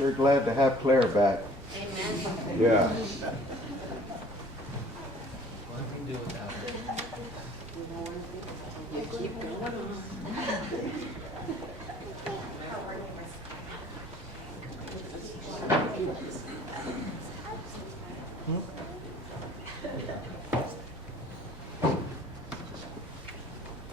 sure glad to have Claire back. Amen. Yeah. What can we do without it? You keep going on.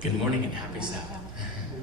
Good morning and happy Sabbath.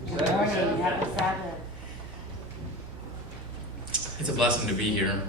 Good morning. Happy Sabbath. It's a blessing to be here.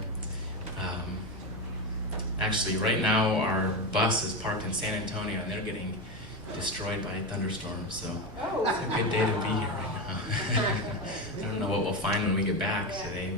Actually, right now our bus is parked in San Antonio and they're getting destroyed by a thunderstorm, so it's a good day to be here right now. I don't know what we'll find when we get back today.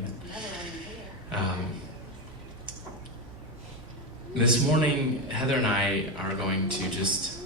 But, this morning, Heather and I are going to just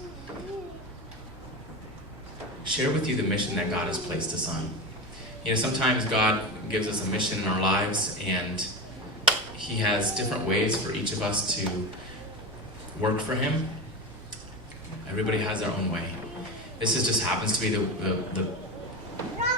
share with you the mission that God has placed us on. You know, sometimes God gives us a mission in our lives, and He has different ways for each of us to work for Him. Everybody has their own way. This just happens to be the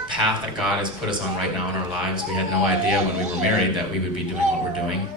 path that God has put us on right now in our lives. We had no idea when we were married that we would be doing what we're doing.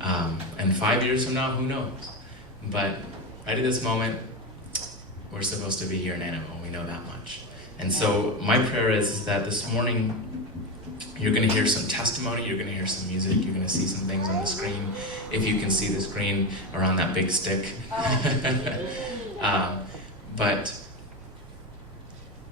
And 5 years from now, who knows? But right at this moment, we're supposed to be here in Annabelle. We know that much. And so my prayer is that this morning you're going to hear some testimony, you're going to hear some music, you're going to see some things on the screen, if you can see the screen around that big stick. But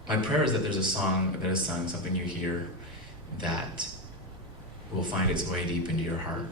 my prayer is that there's a song that is sung, something you hear that will find its way deep into your heart.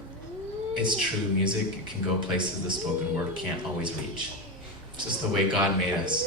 It's true, music can go places the spoken word can't always reach. It's just the way God made us.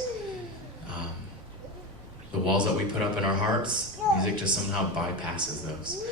The walls that we put up in our hearts, music just somehow bypasses those.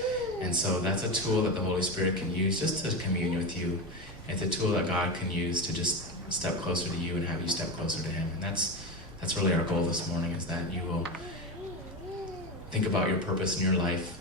And so that's a tool that the Holy Spirit can use just to commune with you. It's a tool that God can use to just step closer to you and have you step closer to Him. And that's really our goal this morning, is that you will think about your purpose in your life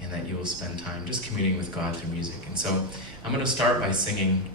and that you will spend time just communing with God through music. And so I'm going to start by singing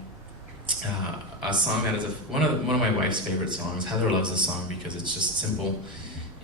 a song that is one of my wife's favorite songs. Heather loves this song because it's just simple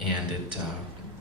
and it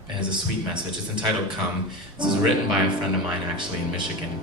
has a sweet message. It's entitled Come. This is written by a friend of mine actually in Michigan,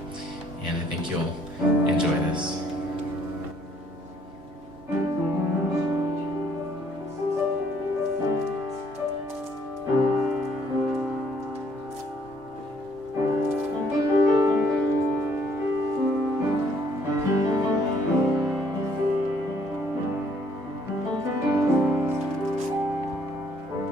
and I think you'll enjoy this.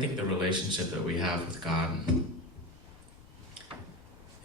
think the relationship that we have with God, in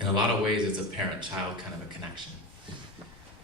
a lot of ways, it's a parent-child kind of a connection.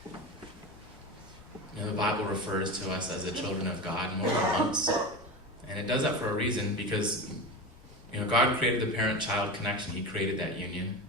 You know, the Bible refers to us as the children of God more than once. And it does that for a reason, because, you know, God created the parent-child connection. He created that union.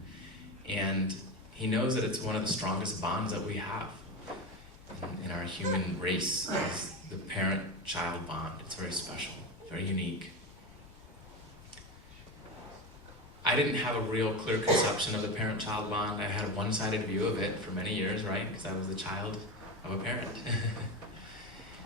And he knows that it's one of the strongest bonds that we have in our human race, is the parent-child bond. It's very special, very unique. I didn't have a real clear conception of the parent-child bond. I had a one-sided view of it for many years, right? Because I was the child of a parent.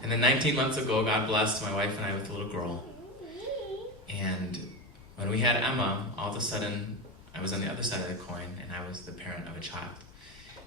And then 19 months ago, God blessed my wife and I with a little girl. And when we had Emma, all of a sudden, I was on the other side of the coin, and I was the parent of a child.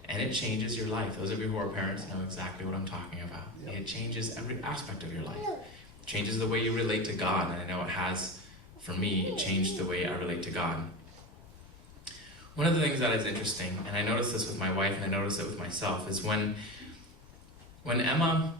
And it changes your life. Those of you who are parents know exactly what I'm talking about. Yep. It changes every aspect of your life. It changes the way you relate to God, and I know it has, for me, changed the way I relate to God. One of the things that is interesting, and I noticed this with my wife, and I noticed it with myself, is when Emma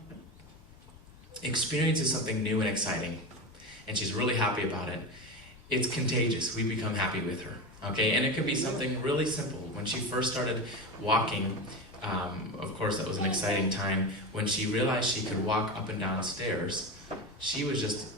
experiences something new and exciting, and she's really happy about it, it's contagious. We become happy with her. Okay, and it could be something really simple. When she first started walking, of course that was an exciting time. When she realized she could walk up and down stairs, she just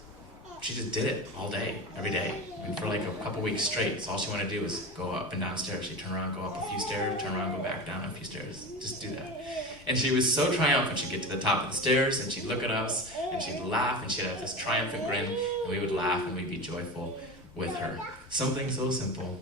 did it all day, every day. And for like a couple weeks straight, so all she wanted to do was go up and down stairs. She'd turn around, go up a few stairs, turn around, go back down a few stairs. Just do that. And she was so triumphant. She'd get to the top of the stairs, and she'd look at us, and she'd laugh, and she'd have this triumphant grin, and we would laugh, and we'd be joyful with her. Something so simple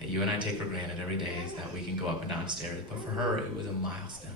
that you and I take for granted every day is that we can go up and down stairs. But for her, it was a milestone.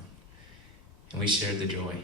And we shared the joy.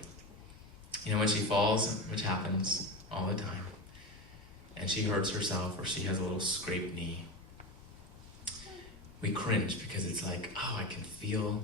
You know, when she falls, which happens all the time, and she hurts herself or she has a little scraped knee, we cringe because it's like, oh, I can feel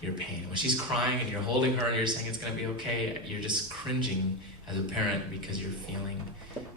your pain. When she's crying and you're holding her and you're saying it's going to be okay, you're just cringing as a parent because you're feeling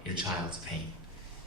your child's pain.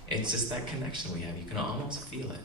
It's just that connection we have. You can almost feel it.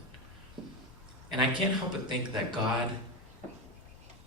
And I can't help but think that God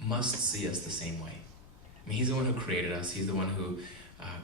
must see us the same way. I mean, he's the one who created us. He's the one who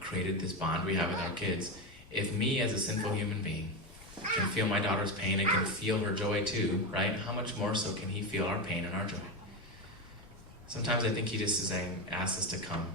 created this bond we have with our kids. If me, as a sinful human being, can feel my daughter's pain and can feel her joy too, right? How much more so can he feel our pain and our joy? Sometimes I think he just is saying, asks us to come.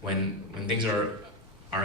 When things are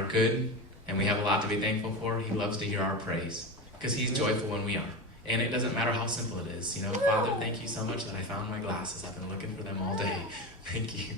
good and we have a lot to be thankful for, he loves to hear our praise because he's joyful when we are. And it doesn't matter how simple it is. You know, Father, thank you so much that I found my glasses. I've been looking for them all day. Thank you.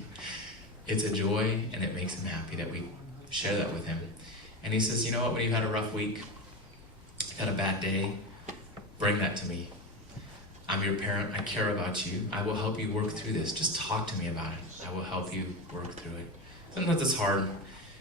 It's a joy, and it makes him happy that we share that with him. And he says, you know what, when you've had a rough week, you've had a bad day, bring that to me. I'm your parent. I care about you. I will help you work through this. Just talk to me about it. I will help you work through it. Sometimes it's hard.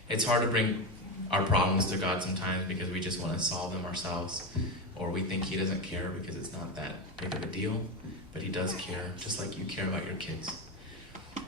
It's hard to bring our problems to God sometimes because we just want to solve them ourselves. Or we think he doesn't care because it's not that big of a deal. But he does care, just like you care about your kids.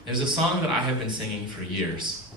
There's a song that I have been singing for years.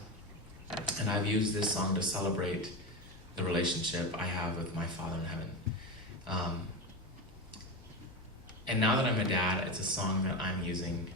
And I've used this song to celebrate the relationship I have with my Father in heaven. And now that I'm a dad, it's a song that I'm using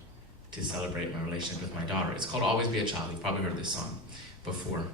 to celebrate my relationship with my daughter. It's called Always Be a Child. You've probably heard this song before.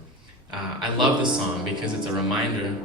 I love this song because it's a reminder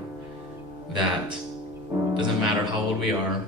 that doesn't matter how old we are,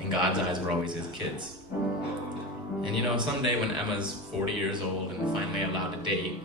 in God's eyes, we're always his kids. And you know, someday when Emma's 40 years old and finally allowed to date,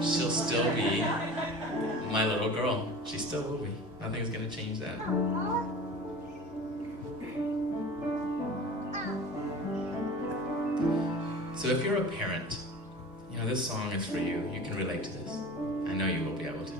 she'll still be my little girl. She still will be. Nothing's going to change that. So if you're a parent, you know, this song is for you. You can relate to this. I know you will be able to.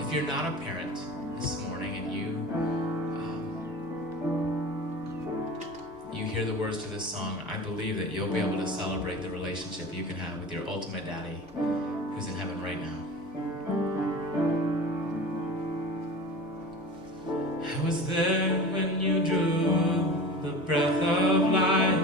If you're not a parent this morning and you hear the words to this song, I believe that you'll be able to celebrate the relationship you can have with your ultimate daddy who's in heaven right now. I was there when you drew the breath of life.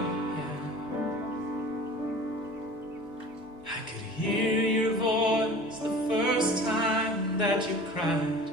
I could hear your voice the first time that you cried.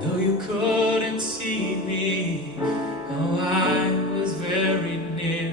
Though you couldn't see me, oh, I was very near.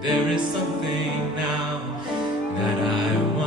There is something now that I want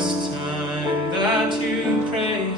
first time that you prayed,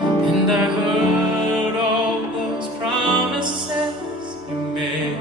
and I heard all those promises you made.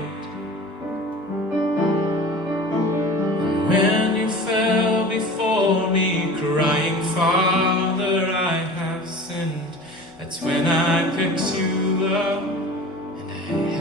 And when you fell before me crying, Father, I have sinned, that's when I picked you up and I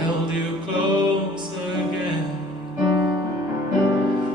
held you close again.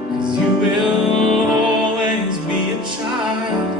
'Cause you will always be a child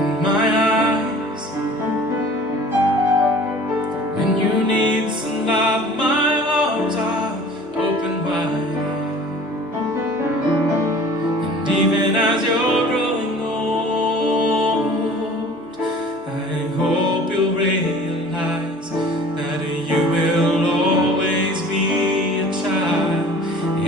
in my eyes. When you need some love, my arms are open wide. And even as you're growing old, I hope you'll realize that you will always be a child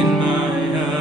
in my eyes.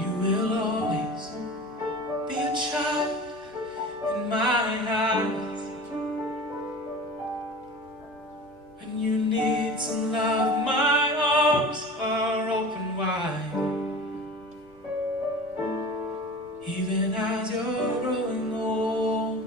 You will always be a child in my eyes. When you need some love, my arms are open wide. Even as you're growing old,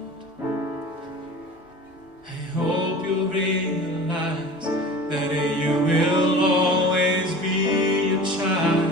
I hope you'll realize that you will always be a child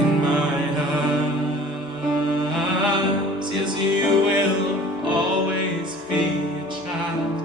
in my eyes. Yes, you will always be a child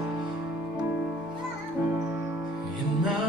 in my eyes.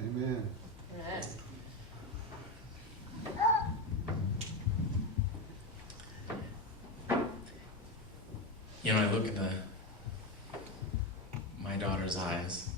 Amen. You know, I look into my daughter's eyes.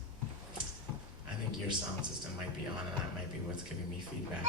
I think your sound system might be on, and that might be what's giving me feedback.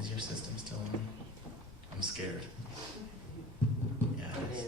Is your system still on? I'm scared. Yeah, it is.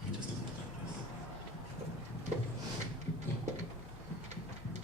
Let me just hold it like this.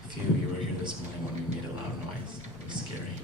A few of you were here this morning when we made a loud noise. It was scary.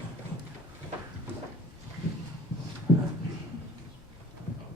Oh,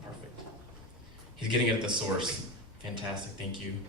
perfect. He's getting it at the source. Fantastic, thank you.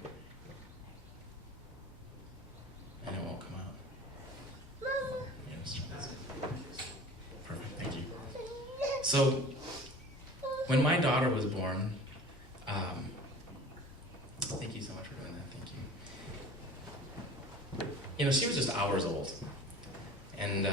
And it won't come out. Yeah, let's try this. Perfect, thank you. So, when my daughter was born, thank you so much for doing that, thank you. You know, she was just hours old. And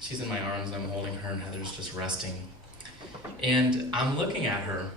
she's in my arms, I'm holding her, and Heather's just resting. And I'm looking at her,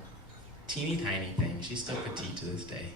teeny tiny thing. She's still petite to this day.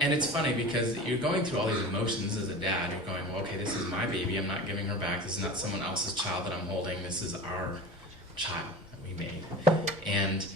And it's funny because you're going through all these emotions as a dad. You're going, well, okay, this is my baby. I'm not giving her back. This is not someone else's child that I'm holding. This is our child that we made. And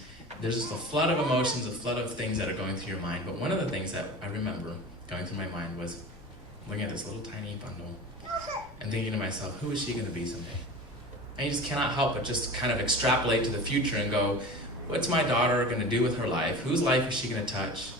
there's just a flood of emotions, a flood of things that are going through your mind. But one of the things that I remember going through my mind was looking at this little tiny bundle and thinking to myself, who is she going to be someday? And you just cannot help but just kind of extrapolate to the future and go, what's my daughter going to do with her life? Whose life is she going to touch?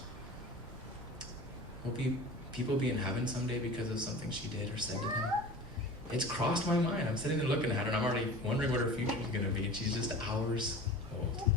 Will people be in heaven someday because of something she did or said to them? It's crossed my mind. I'm sitting there looking at her and I'm already wondering what her future is going to be, and she's just hours old.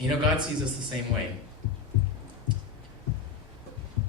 You know, God sees us the same way.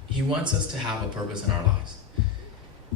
He wants us to have a purpose in our lives.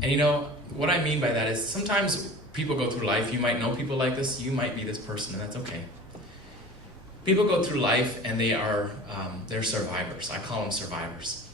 And you know, what I mean by that is sometimes people go through life, you might know people like this, you might be this person, and that's okay. People go through life and they're survivors. I call them survivors.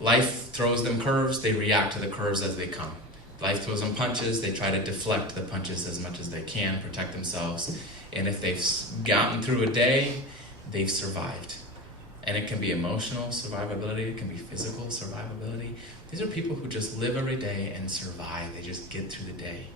Life throws them curves, they react to the curves as they come. Life throws them punches, they try to deflect the punches as much as they can, protect themselves. And if they've gotten through a day, they've survived. And it can be emotional survivability, it can be physical survivability. These are people who just live every day and survive. They just get through the day.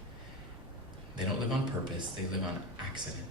They don't live on purpose, they live on accident.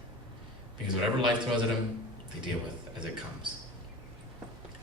Because whatever life throws at them, they deal with as it comes.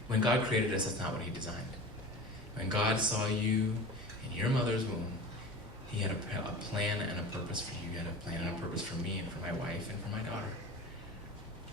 When God created us, that's not what He designed. When God saw you in your mother's womb, He had a plan and a purpose for you. He had a plan and a purpose for me and for my wife and for my daughter.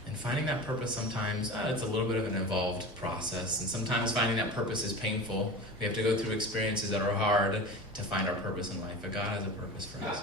And finding that purpose sometimes, it's a little bit of an involved process. And sometimes finding that purpose is painful. We have to go through experiences that are hard to find our purpose in life. But God has a purpose for us.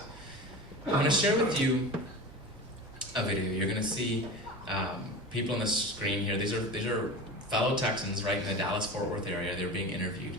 I'm going to share with you a video. You're going to see people on the screen here. These are fellow Texans right in the Dallas-Fort Worth area. They're being interviewed.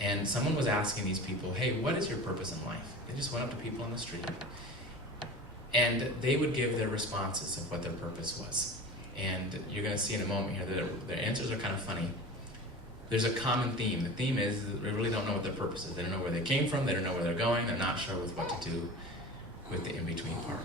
And someone was asking these people, hey, what is your purpose in life? They just went up to people on the street. And they would give their responses of what their purpose was. And you're going to see in a moment here that their answers are kind of funny. There's a common theme. The theme is that they really don't know what their purpose is. They don't know where they came from. They don't know where they're going. They're not sure with what to do with the in-between part.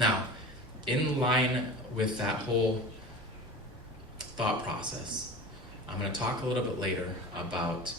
Now, in line with that whole thought process, I'm going to talk a little bit later about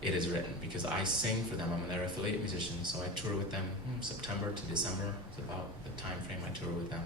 It Is Written, because I sing for them. I'm their affiliate musician, so I tour with them September to December. It's about the time frame I tour with them.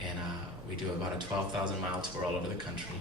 And we do about a 12,000-mile tour all over the country,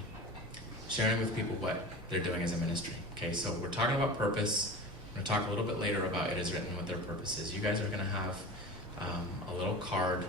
sharing with people what they're doing as a ministry. Okay, so we're talking about purpose. We're going to talk a little bit later about It Is Written, what their purpose is. You guys are going to have a little card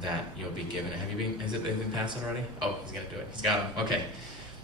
that you'll be given. Has it been passed already? Oh, he's going to do it. He's got them. Okay,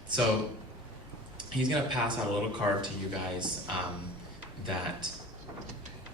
so he's going to pass out a little card to you guys that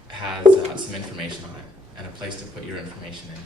has some information on it and a place to put your information in.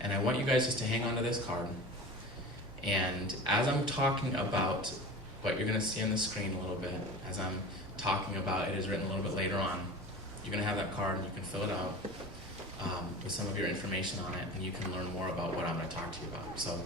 And I want you guys just to hang on to this card. And as I'm talking about what you're going to see on the screen a little bit, as I'm talking about It Is Written a little bit later on, you're going to have that card and you can fill it out with some of your information on it, and you can learn more about what I'm going to talk to you about. So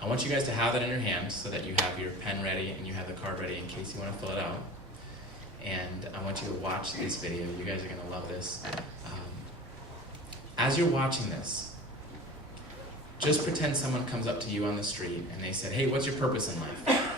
I want you guys to have that in your hand so that you have your pen ready and you have the card ready in case you want to fill it out. And I want you to watch this video. You guys are going to love this. As you're watching this, just pretend someone comes up to you on the street and they said, hey, what's your purpose in life?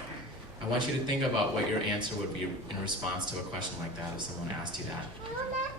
I want you to think about what your answer would be in response to a question like that if someone asked you that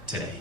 today.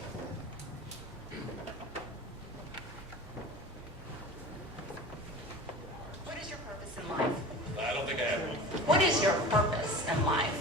What is your purpose in life? I don't think I have one. What is your purpose in life?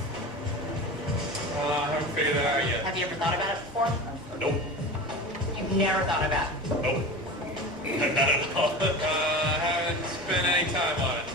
I haven't figured that out yet. Have you ever thought about it before? Nope. You've never thought about it. Nope. Not at all. I haven't spent any time on it.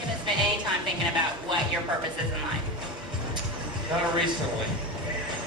You haven't spent any time thinking about what your purpose is in life. Not recently.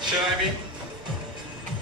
Should I be?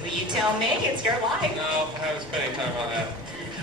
Will you tell me? It's your life. No, I haven't spent any time on that.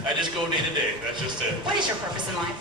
I just go day to day. That's just it. What is your purpose in life?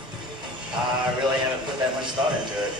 I really haven't put that much thought into it.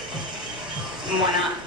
And why not?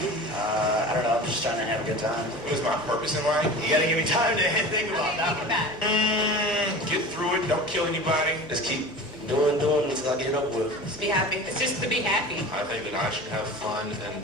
I don't know, I'm just trying to have a good time. What is my purpose in life? You gotta give me time to think about Okay, that think one. about it. Get through it. Don't kill anybody. Just keep doing until I get it over with. Just be happy. It's just to be happy. I think that I should have fun and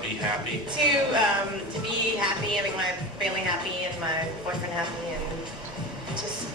be happy. To be happy, having my family happy and my boyfriend happy, and just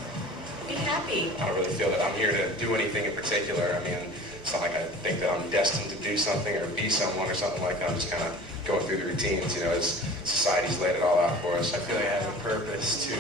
be happy. I don't really feel that I'm here to do anything in particular. I mean, it's not like I think that I'm destined to do something or be someone or something like that. I'm just kind of going through the routines, you know, as society's laid it all out for us. I feel like I have a purpose to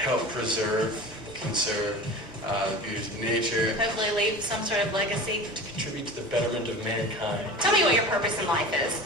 help preserve, conserve the beauties of nature, Hopefully leave some sort of legacy. to contribute to the betterment of mankind. Tell me what your purpose in life is.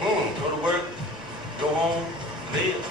Go to work, go home, live.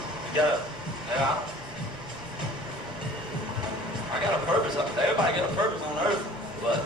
I got a purpose. Everybody got a purpose on earth, but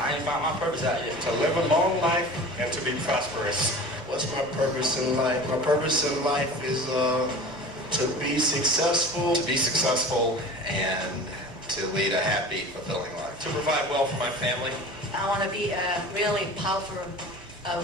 I ain't found my purpose out yet. To live a long life and to be prosperous. What's my purpose in life? My purpose in life is to be successful. To be successful and to lead a happy, fulfilling life. To provide well for my family. I want to be a really powerful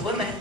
woman,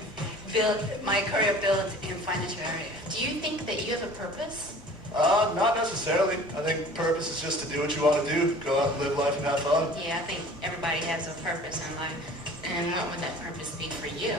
build my career built in financial area. Do you think that you have a purpose? Not necessarily. I think purpose is just to do what you want to do. Go out and live life and have fun. Yeah, I think everybody has a purpose in life. And what would that purpose be for you?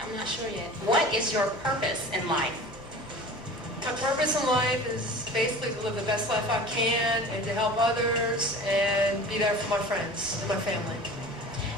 I'm not sure yet. What is your purpose in life? My purpose in life is basically to live the best life I can and to help others and be there for my friends and my family.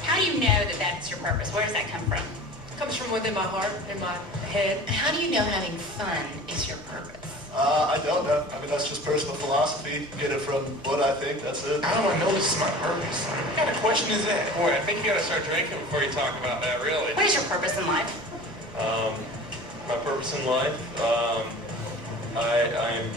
How do you know that that's your purpose? Where does that come from? It comes from within my heart and my head. How do you know having fun is your purpose? I don't know. I mean, that's just personal philosophy. Get it from what I think. That's it. How do I know this is my purpose? What kind of question is that? Boy, I think you gotta start drinking before you talk about that, really. What is your purpose in life? My purpose in life, I am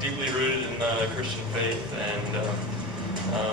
deeply rooted in the Christian faith, and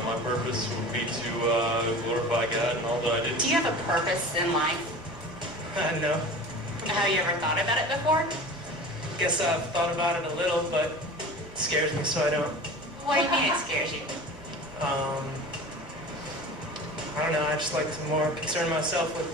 my purpose would be to glorify God in all that I do. Do you have a purpose in life? No. Have you ever thought about it before? Guess I've thought about it a little, but it scares me, so I don't. What do you mean it scares you? I don't know. I just like to more concern myself with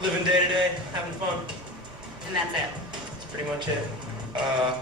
living day to day, having fun. And that's it. That's pretty much it. I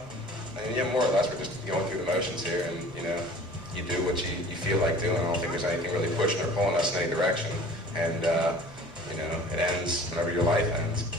mean, yeah, more or less we're just going through the motions here, and you do what you feel like doing. I don't think there's anything really pushing or pulling us in any direction, and it ends whenever your life ends.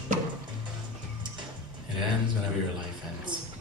It ends whenever your life ends.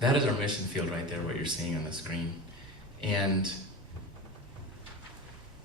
That is our mission field right there, what you're seeing on the screen. And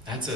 that's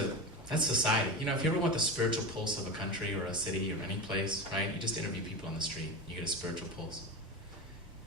society. If you ever want the spiritual pulse of a country or a city or any place, right? You just interview people on the street. You get a spiritual pulse.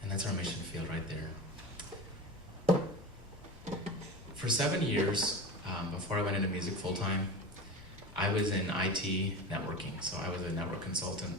And that's our mission field right there. For 7 years, before I went into music full-time, I was in IT networking. So I was a network consultant.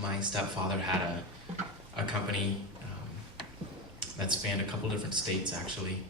My stepfather had a company that spanned a couple different states, actually.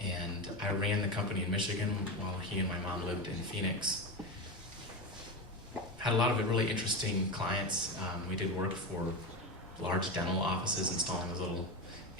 And I ran the company in Michigan while he and my mom lived in Phoenix. Had a lot of really interesting clients. We did work for large dental offices, installing those little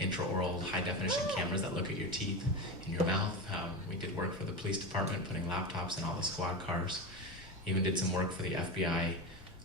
intraoral high-definition cameras that look at your teeth in your mouth. We did work for the police department, putting laptops in all the squad cars. Even did some work for the FBI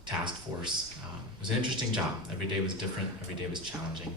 task force. It was an interesting job. Every day was different. Every day was challenging.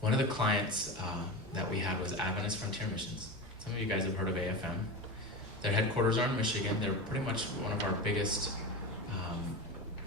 One of the clients that we had was Adventist Frontier Missions. Some of you guys have heard of AFM. Their headquarters are in Michigan. They're pretty much one of our biggest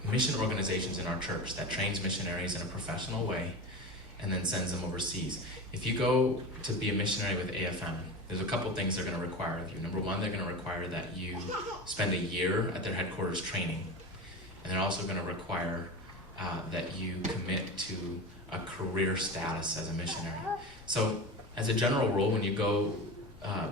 mission organizations in our church that trains missionaries in a professional way and then sends them overseas. If you go to be a missionary with AFM, there's a couple things they're going to require of you. Number one, they're going to require that you spend a year at their headquarters training. And they're also going to require that you commit to a career status as a missionary. So as a general rule, when you go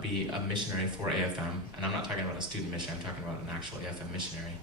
be a missionary for AFM, and I'm not talking about a student mission, I'm talking about an actual AFM missionary,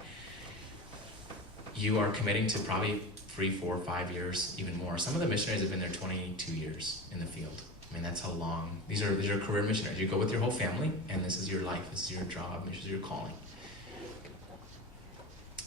you are committing to probably 3, 4, 5 years, even more. Some of the missionaries have been there 22 years in the field. I mean, that's how long. These are career missionaries. You go with your whole family, and this is your life, this is your job, this is your calling.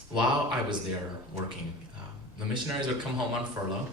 While I was there working, the missionaries would come home on furlough,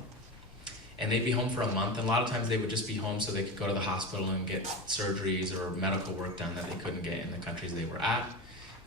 and they'd be home for a month, and a lot of times they would just be home so they could go to the hospital and get surgeries or medical work done that they couldn't get in the countries they were at.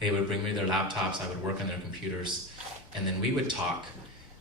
They would bring me their laptops, I would work on their computers, and then we would talk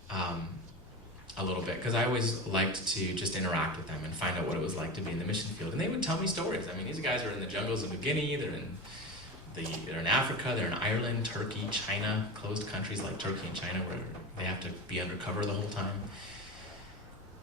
a little bit, because I always liked to just interact with them and find out what it was like to be in the mission field. And they would tell me stories. I mean, these guys are in the jungles of New Guinea, they're in Africa, they're in Ireland, Turkey, China, closed countries like Turkey and China where they have to be undercover the whole time.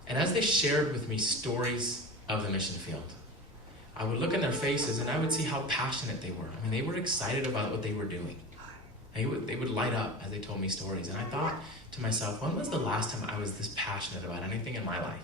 And as they shared with me stories of the mission field, I would look in their faces and I would see how passionate they were. I mean, they were excited about what they were doing. They would light up as they told me stories. And I thought to myself, when was the last time I was this passionate about anything in my life?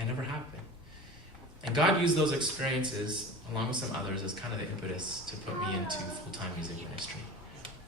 I never have been. And God used those experiences, along with some others, as kind of the impetus to put me into full-time music ministry.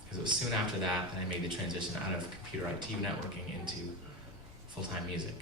Because it was soon after that I made the transition out of computer IT networking into full-time music.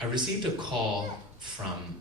I received a call from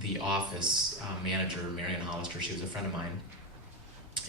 the office manager, Marian Hollister. She was a friend of mine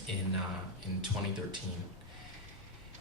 in 2013.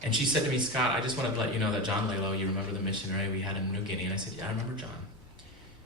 And she said to me, Scott, I just wanted to let you know that John Lalo, you remember the missionary we had in New Guinea? And I said, yeah, I remember John.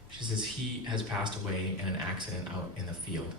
She says, he has passed away in an accident out in the field.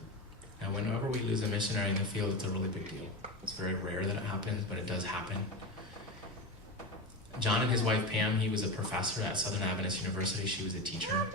Now, whenever we lose a missionary in the field, it's a really big deal. It's very rare that it happens, but it does happen. John and his wife, Pam, he was a professor at Southern Adventist University. She was a teacher.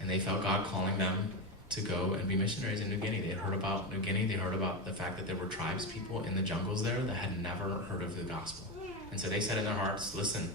And they felt God calling them to go and be missionaries in New Guinea. They had heard about New Guinea. They heard about the fact that there were tribes people in the jungles there that had never heard of the gospel. And so they said in their hearts, listen,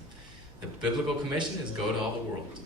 the biblical commission is go to all the world.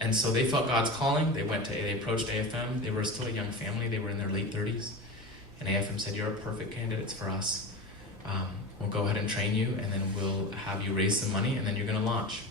And so they felt God's calling. They approached AFM. They were still a young family. They were in their late 30s. And AFM said, you're a perfect candidate for us. We'll go ahead and train you, and then we'll have you raise some money, and then you're going to launch.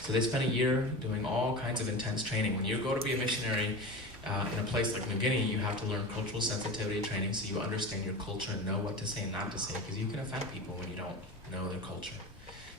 So they spent a year doing all kinds of intense training. When you go to be a missionary, In a place like New Guinea, you have to learn cultural sensitivity training so you understand your culture and know what to say and not to say, because you can offend people when you don't know their culture.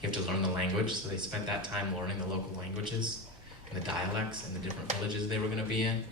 You have to learn the language, so they spent that time learning the local languages and the dialects and the different villages they were going to be in.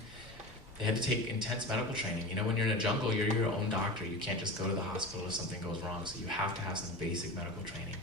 They had to take intense medical training. You know, when you're in a jungle, you're your own doctor. You can't just go to the hospital if something goes wrong, so you have to have some basic medical training.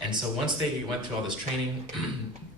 And so once they went through all this training,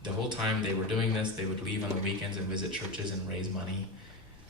the whole time they were doing this, they would leave on the weekends and visit churches and raise money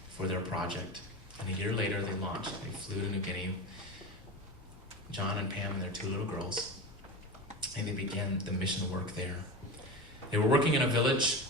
for their project. And a year later, they launched. They flew to New Guinea, John and Pam and their 2 little girls, and they began the mission work there. They were working in a village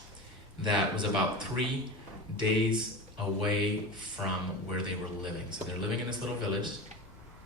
that was about 3 days away from where they were living. So they're living in this little village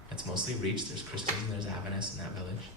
that's mostly reached. There's Christians and there's Adventists in that village.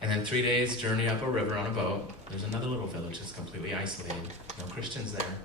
And then 3 days journey up a river on a boat, there's another little village that's completely isolated. No Christians there.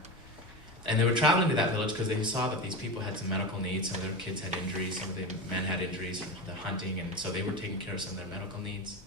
And they were traveling to that village because they saw that these people had some medical needs. Some of their kids had injuries. Some of the men had injuries from the hunting. And so they were taking care of some of their medical needs.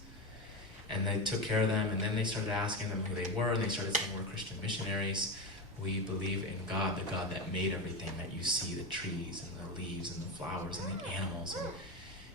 And they took care of them. And then they started asking them who they were. And they started saying, we're Christian missionaries. We believe in God, the God that made everything that you see, the trees and the leaves and the flowers and the animals.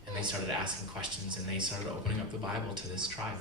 And they started asking questions, and they started opening up the Bible to this tribe.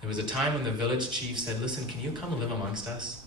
There was a time when the village chief said, listen, can you come live amongst us?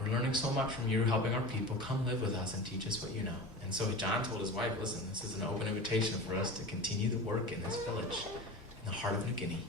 We're learning so much from you, helping our people. Come live with us and teach us what you know. And so John told his wife, listen, this is an open invitation for us to continue the work in this village, in the heart of New Guinea.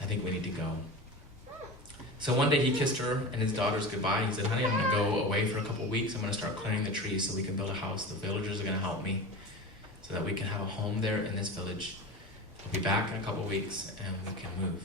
I think we need to go. So one day he kissed her and his daughters goodbye. He said, honey, I'm going to go away for a couple of weeks. I'm going to start clearing the trees so we can build a house. The villagers are going to help me so that we can have a home there in this village. I'll be back in a couple of weeks and we can move.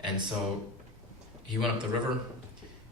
And so he went up the river.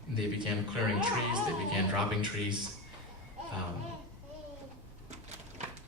They began clearing trees. They began dropping trees.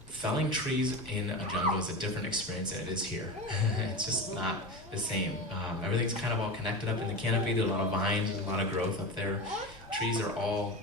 Felling trees in a jungle is a different experience than it is here. It's just not the same. Everything's kind of all connected up in the canopy. There's a lot of vines and a lot of growth up there. Trees are all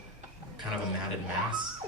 kind of a matted mass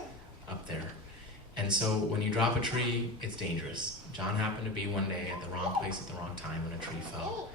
up there. And so when you drop a tree, it's dangerous. John happened to be one day at the wrong place at the wrong time when a tree fell.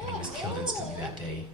And he was killed instantly that day.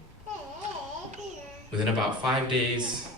Within about 5 days,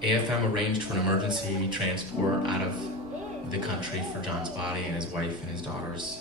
AFM arranged for an emergency transport out of the country for John's body and his wife and his daughters.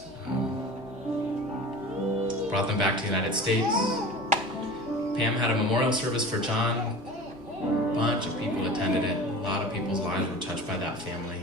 Brought them back to the United States. Pam had a memorial service for John. A bunch of people attended it. A lot of people's lives were touched by that family.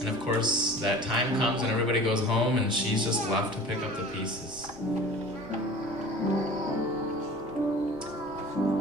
And of course, that time comes and everybody goes home and she's just left to pick up the pieces.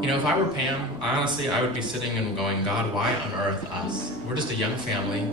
You know, if I were Pam, honestly, I would be sitting and going, God, why on earth us? We're just a young family.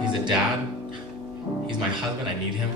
He's a dad. He's my husband. I need him.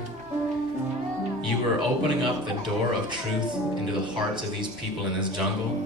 You were opening up the door of truth into the hearts of these people in this jungle.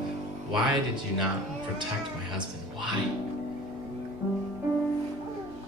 Why did you not protect my husband? Why?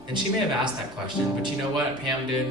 And she may have asked that question, but you know what Pam did?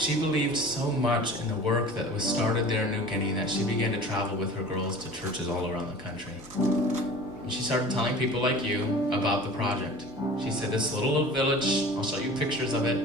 She believed so much in the work that was started there in New Guinea that she began to travel with her girls to churches all around the country. And she started telling people like you about the project. She said, this little village, I'll show you pictures of it,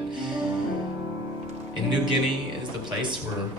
in New Guinea is the place where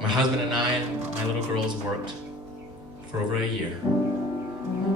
my husband and I and my little girls worked for over a year.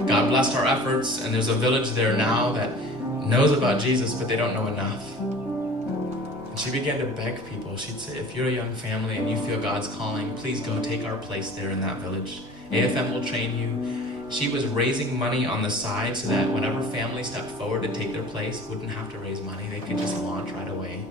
God blessed our efforts, and there's a village there now that knows about Jesus, but they don't know enough. And she began to beg people. She'd say, if you're a young family and you feel God's calling, please go take our place there in that village. AFM will train you. She was raising money on the side so that whenever families stepped forward to take their place, wouldn't have to raise money. They could just launch right away.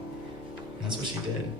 And that's what she did.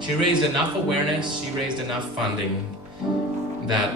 She raised enough awareness, she raised enough funding that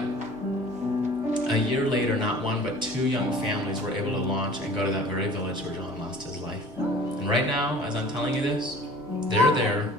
a year later, not one but 2 young families were able to launch and go to that very village where John lost his life. And right now, as I'm telling you this, they're there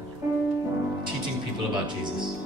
teaching people about Jesus.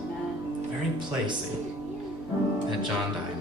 The very place that John died.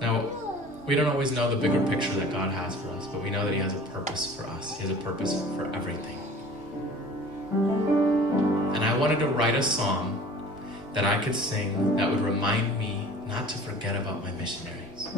Now, we don't always know the bigger picture that God has for us, but we know that he has a purpose for us. He has a purpose for everything. And I wanted to write a song that I could sing that would remind me not to forget about my missionaries.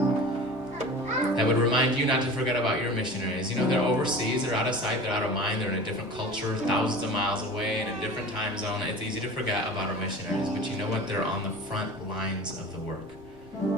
that would remind you not to forget about your missionaries. You know, they're overseas, they're out of sight, they're out of mind, they're in a different culture, thousands of miles away, in a different time zone. It's easy to forget about our missionaries, but you know what? They're on the front lines of the work.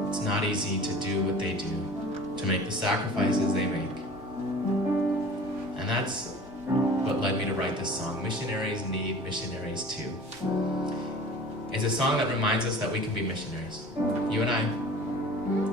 It's not easy to do what they do, to make the sacrifices they make. And that's what led me to write this song, Missionaries Need Missionaries Too. It's a song that reminds us that we can be missionaries. You and I,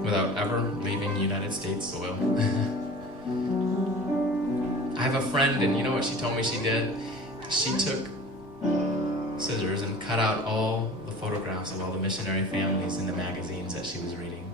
without ever leaving United States soil. I have a friend, and you know what she told me she did? She took scissors and cut out all the photographs of all the missionary families in the magazines that she was reading.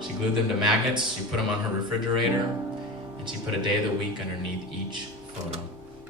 She glued them to magnets, she put them on her refrigerator, and she put a day of the week underneath each photo.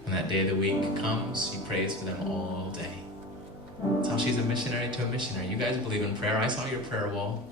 When that day of the week comes, she prays for them all day. That's how she's a missionary to a missionary. You guys believe in prayer. I saw your prayer wall.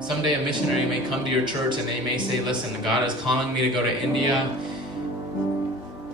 Someday a missionary may come to your church and they may say, listen, God is calling me to go to India.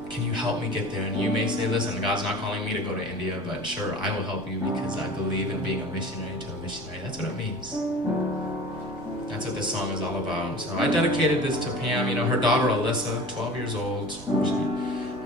Can you help me get there? And you may say, listen, God's not calling me to go to India, but sure, I will help you because I believe in being a missionary to a missionary. That's what it means. That's what this song is all about. So I dedicated this to Pam. You know, her daughter Alyssa, 12 years old.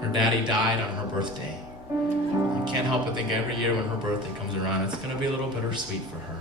Her daddy died on her birthday. I can't help but think every year when her birthday comes around, it's going to be a little bittersweet for her.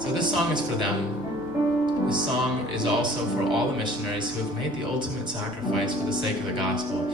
So this song is for them. This song is also for all the missionaries who have made the ultimate sacrifice for the sake of the gospel.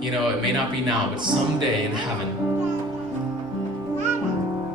You know, it may not be now, but someday in heaven,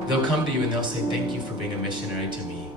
they'll come to you and they'll say, thank you for being a missionary to me.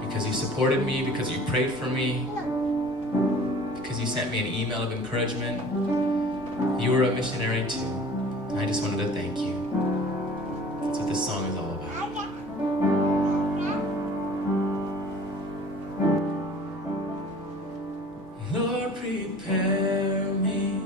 Because you supported me, because you prayed for me, because you sent me an email of encouragement. You were a missionary too. And I just wanted to thank you. That's what this song is all about. Lord, prepare me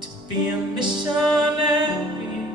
to be a missionary,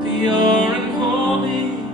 pure and holy,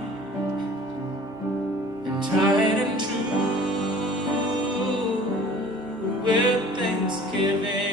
and tried and true, with thanksgiving.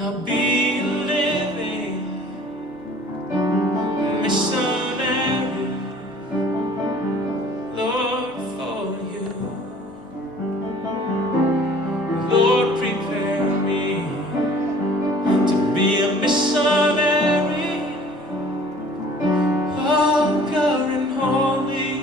I'll be a living missionary, Lord, for you. Lord, prepare me to be a missionary, oh, pure and holy,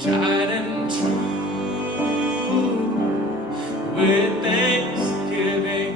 tried and true, with thanksgiving.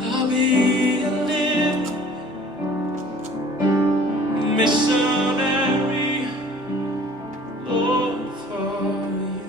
I'll be a living missionary, Lord, for you.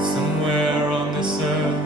Somewhere on this earth,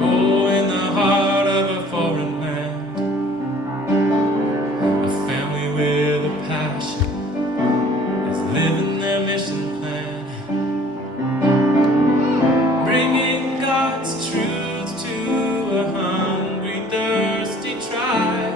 oh, in the heart of a foreign land, a family with a passion is living their mission plan, bringing God's truth to a hungry, thirsty tribe,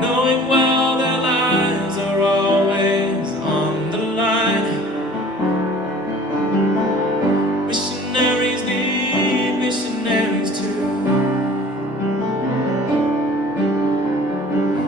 knowing well their lives are always on the line. Missionaries need missionaries too.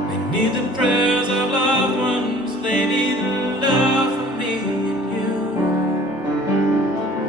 They need the prayers of loved ones. They need the love from me and you.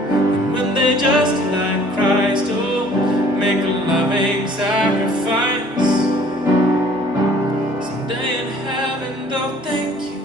And when they just like Christ, oh, make a loving sacrifice, someday in heaven they'll thank you,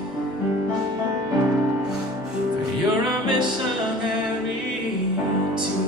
for you're a missionary too.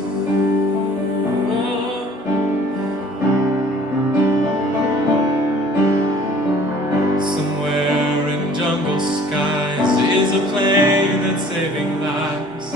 Somewhere in jungle skies is a plane that's saving lives,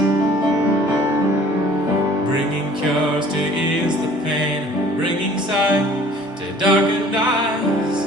bringing cures to ease the pain, bringing sight to darkened eyes.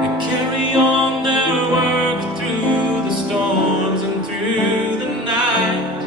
They carry on their work through the storms and through the night,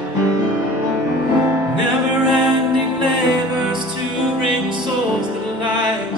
never-ending labors to bring souls to light.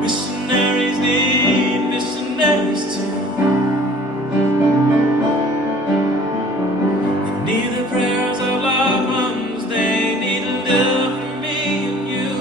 Missionaries need missionaries too. do for me and you.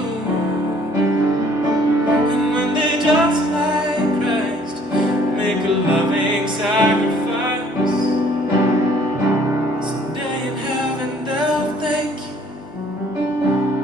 And when they just like Christ make a loving sacrifice, someday in heaven they'll thank you,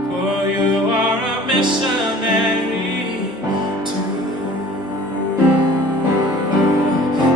for you are a missionary too.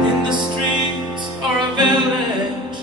In the streets or a village,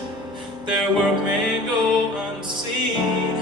their work may go unseen,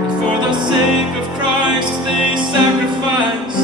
and for the sake of Christ they sacrifice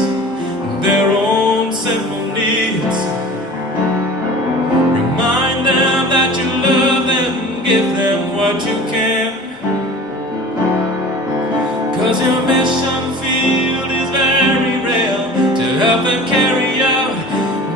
their own simple needs. Remind them that you love them, give them what you can, 'cause your mission field is very real, to help them carry out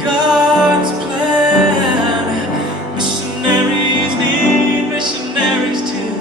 God's plan. Missionaries need missionaries too.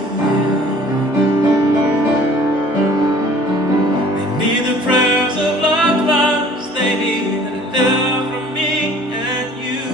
They need the prayers of loved ones, they need the love from me and you.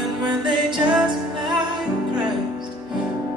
And when they just like Christ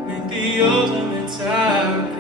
make the ultimate sacrifice,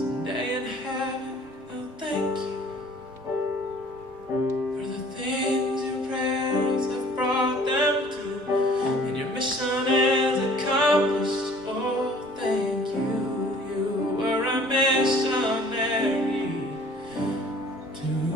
someday in heaven they'll thank you for the things your prayers have brought them to, and your mission is accomplished. Oh, thank you. You were a missionary too.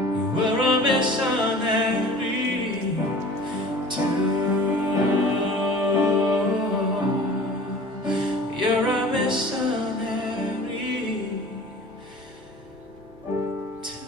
You were a missionary too. You're a missionary too.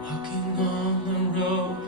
Walking on the road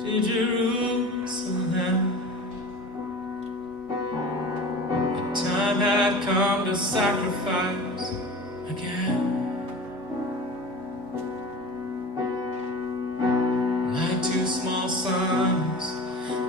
to Jerusalem, the time had come to sacrifice again. My two small sons,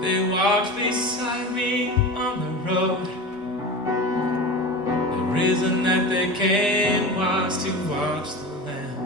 they walked beside me on the road. The reason that they came was to watch the Lamb.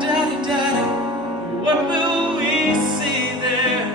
Daddy, Daddy, what will we see there?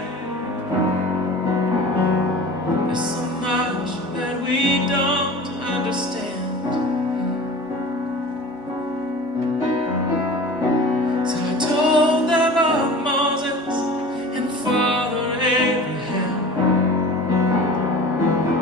There's so much that we don't understand. So I told them of Moses and Father Abraham.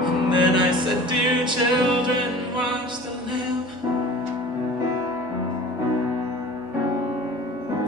And then I said, dear children, watch the Lamb.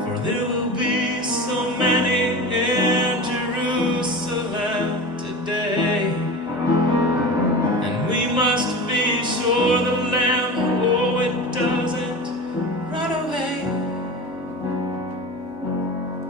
For there will be so many in Jerusalem today, and we must be sure the Lamb, oh, it doesn't run away.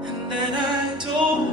And then I told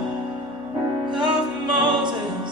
of Moses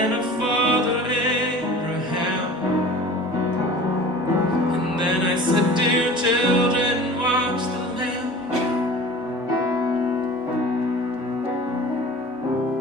and of Father Abraham. And then I said, dear children, watch the Lamb.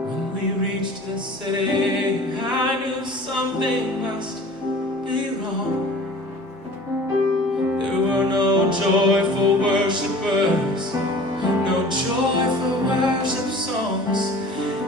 When we reached the city, I knew something must be wrong. There were no joyful worshipers, no joyful worship songs.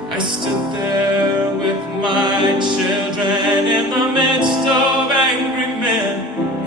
I stood there with my children in the midst of angry men.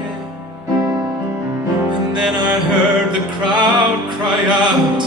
Yeah. And then I heard the crowd cry out,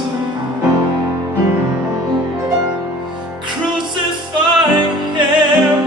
crucify him.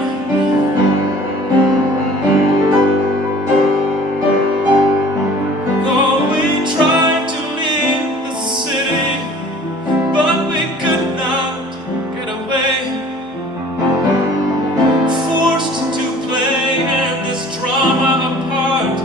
Oh, we tried to leave the city, but we could not get away. Forced to play in this drama a part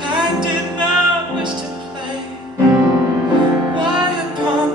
I did not wish to play. Why upon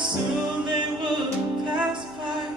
soon they would pass by.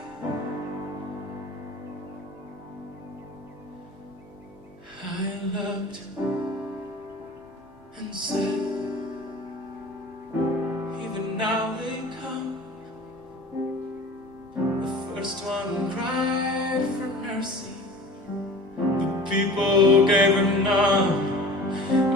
I loved and said, even now they come. The first one cried for mercy, the people gave him none.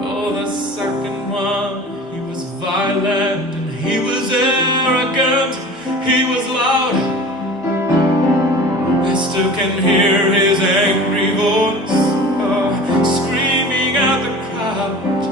Oh, the second one, he was violent and he was arrogant, he was loud. I still can hear his angry voice screaming at the crowd.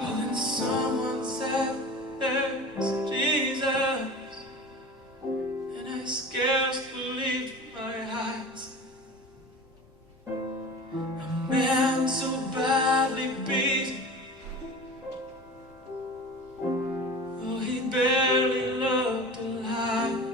Oh, then someone said, there's Jesus, and I scarce believed my eyes. A man so badly beat, oh, he barely looked alive.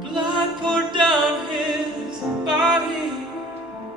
Blood poured down his body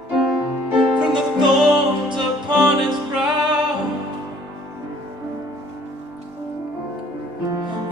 from the thorns upon his brow,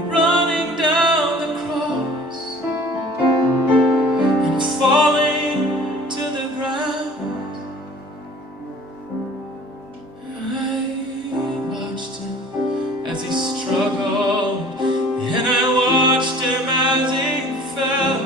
running down the cross and falling to the ground. I watched him as he struggled, and I watched him as he fell.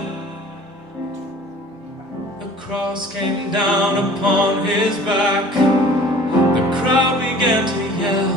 The cross came down upon his back. The crowd began to yell.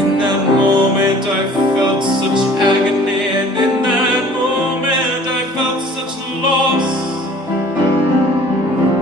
In that moment I felt such agony, and in that moment I felt such loss.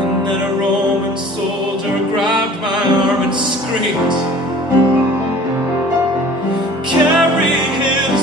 And then a Roman soldier grabbed my arm and screamed, carry his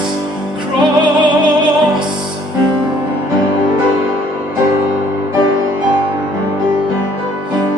cross.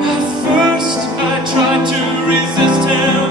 At first I tried to resist him,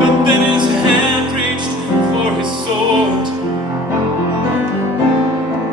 but then his hand reached for his sword.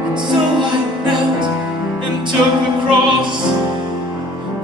And so I knelt and took the cross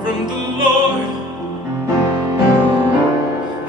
from the Lord.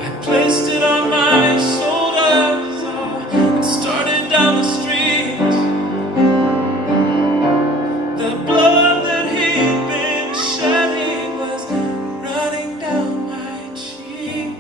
I placed it on my shoulders and started down the street. The blood that he'd been shedding was running down my cheek.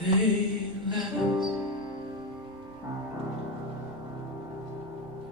They led us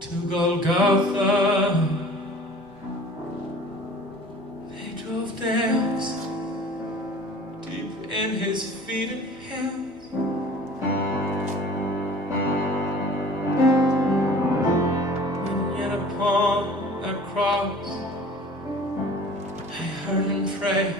to Golgotha. They drove nails deep in his feet and hands. And yet upon that cross I heard him pray,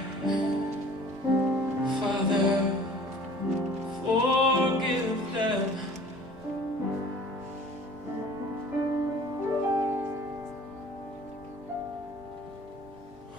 Father, forgive them.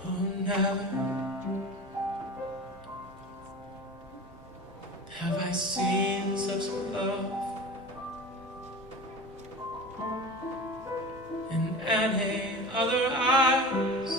Oh, never have I seen such love in any other eyes.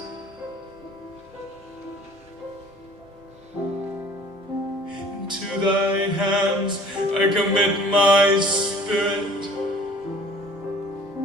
Into thy hands I commit my spirit,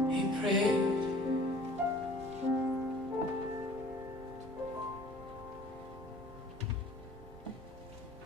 he prayed.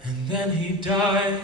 And then he died.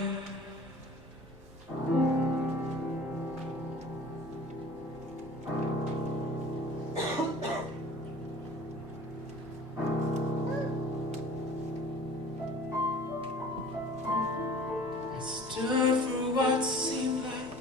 I stood for what seemed like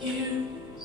years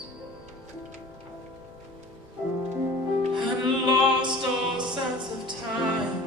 and lost all sense of time.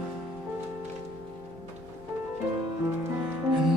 And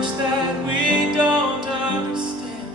much that we don't understand.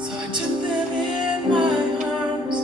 So I took them in my arms,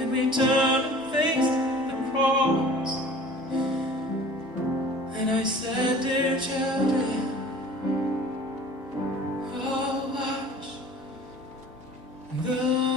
and we turned and faced the cross. And I said, dear children, oh, watch the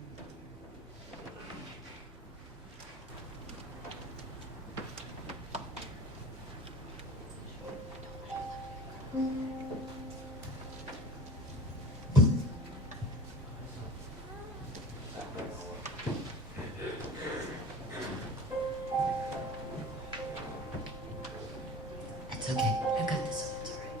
It's okay. I've got this one. It's all right.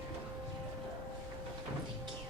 Thank you.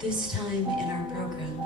This time in our program,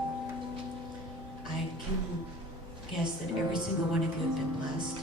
I can guess that every single one of you have been blessed.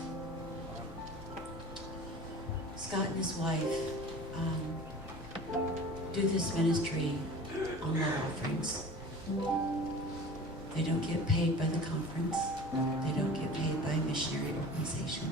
Scott and his wife do this ministry on love offerings. They don't get paid by the conference. They don't get paid by a missionary organization.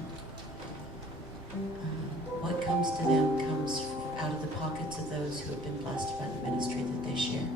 What comes to them comes out of the pockets of those who have been blessed by the ministry that they share.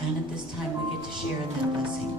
And at this time we get to share in that blessing.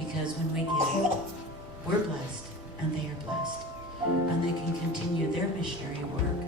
Because when we give, we're blessed and they are blessed. And they can continue their missionary work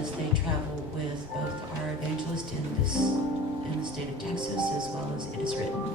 as they travel with both our evangelist in the state of Texas as well as It Is Written,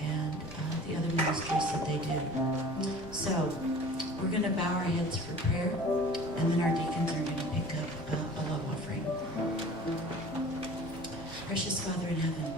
and the other ministries that they do. So we're going to bow our heads for prayer, and then our deacons are going to pick up a love offering. Precious Father in heaven,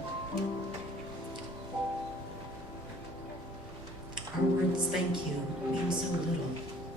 our words thank you mean so little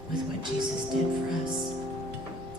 with what Jesus did for us.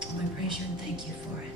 And we praise you and thank you for it.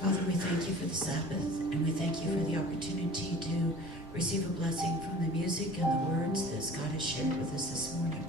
Father, we thank you for the Sabbath, and we thank you for the opportunity to receive a blessing from the music and the words that Scott has shared with us this morning.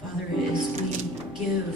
Father, as we give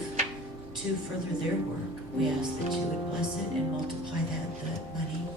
to further their work, we ask that you would bless it and multiply that money,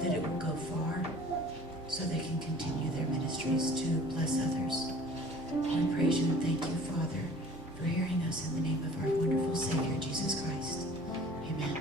that it will go far, so they can continue their ministries to bless others. We praise you and thank you, Father, for hearing us in the name of our wonderful Savior, Jesus Christ. Amen.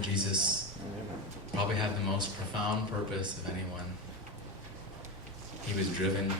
Jesus probably had the most profound purpose of anyone. He was driven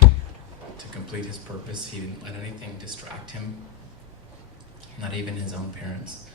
to complete his purpose. He didn't let anything distract him. Not even his own parents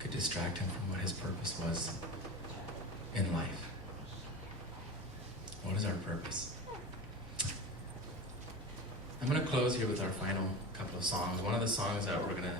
could distract him from what his purpose was in life. What is our purpose? I'm going to close here with our final couple of songs. One of the songs that we're going to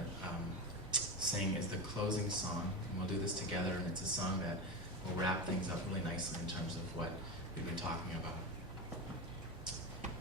sing is the closing song, and we'll do this together, and it's a song that will wrap things up really nicely in terms of what we've been talking about.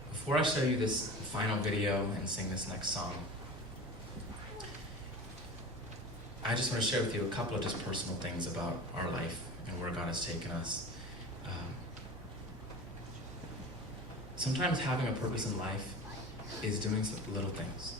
Before I show you this final video and sing this next song, I just want to share with you a couple of just personal things about our life and where God has taken us. Sometimes having a purpose in life is doing some little things,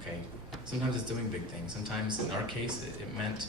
okay? Sometimes it's doing big things. Sometimes, in our case, it meant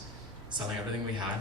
selling everything we had,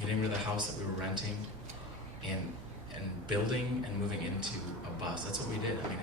getting rid of the house that we were renting, and building and moving into a bus. That's what we did. I mean,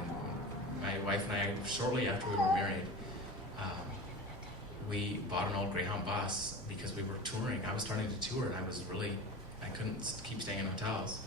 my wife and I, shortly after we were married, we bought an old Greyhound bus because we were touring. I was starting to tour, and I couldn't keep staying in hotels.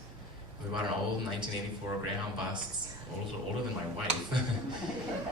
We bought an old 1984 Greyhound bus, older than my wife.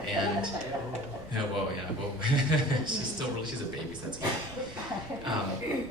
And, she's a baby, so that's good.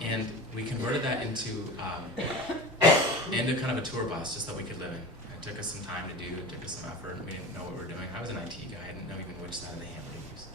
And we converted that into kind of a tour bus just that we could live in. It took us some time to do, it took us some effort, and we didn't know what we were doing. I was an IT guy, I didn't know even which side of the hammer to use.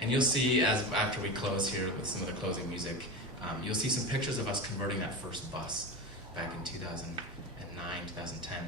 And you'll see, after we close here with some of the closing music, you'll see some pictures of us converting that first bus back in 2009, 2010.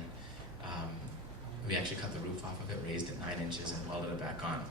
We actually cut the roof off of it, raised it 9 inches, and welded it back on.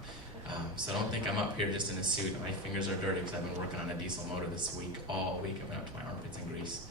So don't think I'm up here just in a suit. My fingers are dirty because I've been working on a diesel motor this week, all week. I went up to my armpits in grease.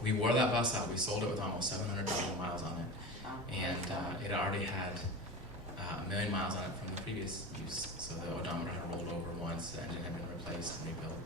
We wore that bus out. We sold it with almost 700,000 miles on it. And it already had 1 million miles on it from the previous use. So the odometer had rolled over once, the engine had been replaced and rebuilt.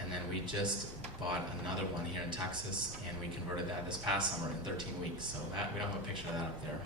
And then we just bought another one here in Texas, and we converted that this past summer in 13 weeks. So that we don't have a picture of that up there.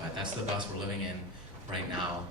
But that's the bus we're living in right now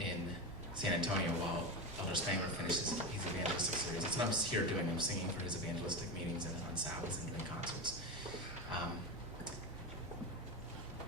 in San Antonio while Elder Spangler finishes his evangelistic series. That's what I'm here doing. I'm singing for his evangelistic meetings and on Sabbaths and doing concerts.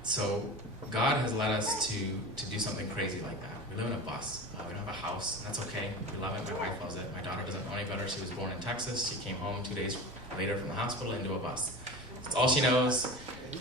So God has led us to do something crazy like that. We live in a bus. We don't have a house. That's okay. We love it. My wife loves it. My daughter doesn't know any better. She was born in Texas. She came home 2 days later from the hospital into a bus. That's all she knows.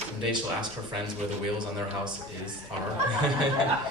Someday she'll ask her friends where the wheels on their house are.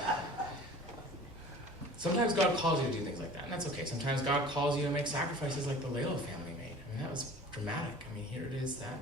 Sometimes God calls you to do things like that, and that's okay. Sometimes God calls you to make sacrifices like the Layla family made. I mean, that was dramatic. I mean, here it is that,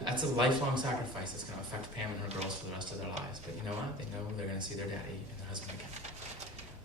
that's a lifelong sacrifice that's going to affect Pam and her girls for the rest of their lives. But you know what? They know they're going to see their daddy and their husband again.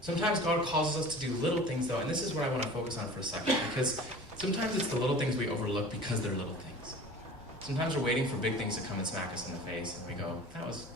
Sometimes God calls us to do little things, though, and this is what I want to focus on for a second, because sometimes it's the little things we overlook because they're little things. Sometimes we're waiting for big things to come and smack us in the face, and we go, that was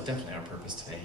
definitely our purpose today.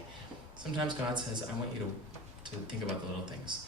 Sometimes God says, I want you to think about the little things.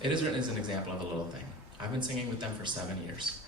It is written as an example of a little thing. I've been singing with them for 7 years.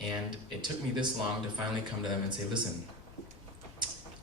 And it took me this long to finally come to them and say, listen,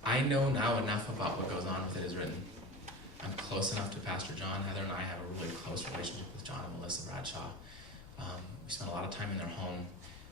I know now enough about what goes on with It Is Written. I'm close enough to Pastor John. Heather and I have a really close relationship with John and Melissa Bradshaw. We spent a lot of time in their home.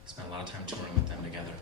We spent a lot of time touring with them together.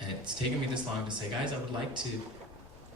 And it's taken me this long to say, guys, I would like to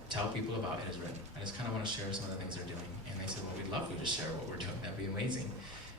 tell people about It Is Written. I just kind of want to share some of the things they're doing. And they said, well, we'd love you to share what we're doing. That'd be amazing.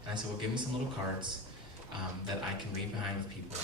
And I said, well, give me some little cards that I can leave behind with people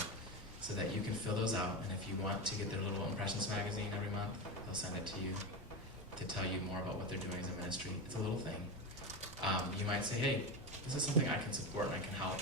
so that you can fill those out. And if you want to get their little Impressions magazine every month, they'll send it to you to tell you more about what they're doing as a ministry. It's a little thing. You might say, hey, this is something I can support and I can help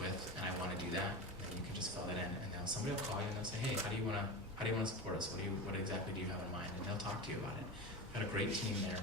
with, and I want to do that. Then you can just fill that in, and then somebody will call you and they'll say, hey, how do you want to support us? What exactly do you have in mind? And they'll talk to you about it. Got a great team there.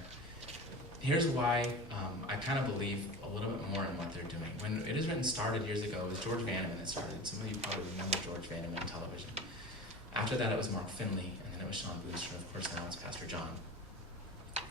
Here's why I kind of believe a little bit more in what they're doing. When It Is Written started years ago, it was George Vanneman that started. Some of you probably remember George Vanneman on television. After that, it was Mark Finley, and then it was Sean Booster, and of course now it's Pastor John.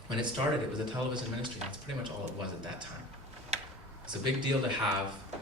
When it started, it was a television ministry. That's pretty much all it was at that time. It's a big deal to have a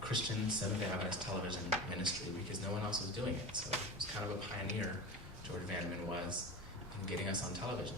Christian Seventh-day Adventist television ministry because no one else was doing it. So it was kind of a pioneer, George Vanneman was, in getting us on television.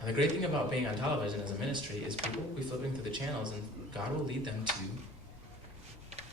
Now, the great thing about being on television as a ministry is people will be flipping through the channels and God will lead them to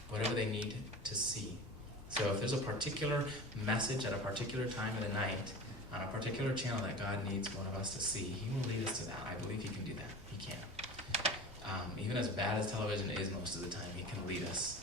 whatever they need to see. So if there's a particular message at a particular time of the night on a particular channel that God needs one of us to see, He will lead us to that. I believe He can do that. He can. Even as bad as television is most of the time, He can lead us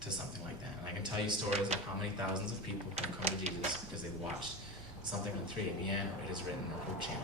to something like that. And I can tell you stories of how many thousands of people have come to Jesus because they've watched something on 3ABN or It Is Written or Hope Channel.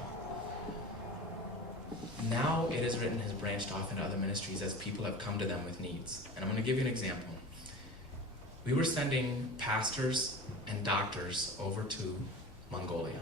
Now It Is Written has branched off into other ministries as people have come to them with needs. And I'm going to give you an example. We were sending pastors and doctors over to Mongolia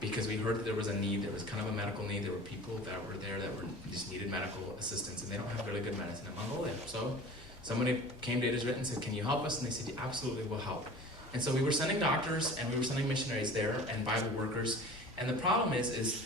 because we heard that there was a need. There was kind of a medical need. There were people that were there that just needed medical assistance, and they don't have really good medicine in Mongolia. So somebody came to It Is Written and said, can you help us? And they said, absolutely, we'll help. And so we were sending doctors and we were sending missionaries there and Bible workers. And the problem is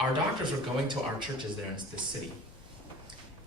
our doctors were going to our churches there in this city.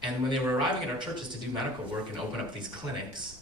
And when they were arriving at our churches to do medical work and open up these clinics,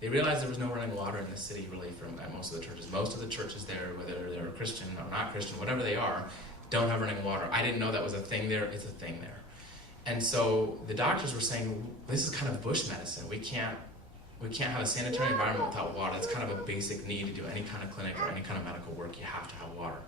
they realized there was no running water in the city really for most of the churches. Most of the churches there, whether they're Christian or not Christian, whatever they are, don't have running water. I didn't know that was a thing there. It's a thing there. And so the doctors were saying, this is kind of bush medicine. We can't have a sanitary environment without water. It's kind of a basic need to do any kind of clinic or any kind of medical work. You have to have water.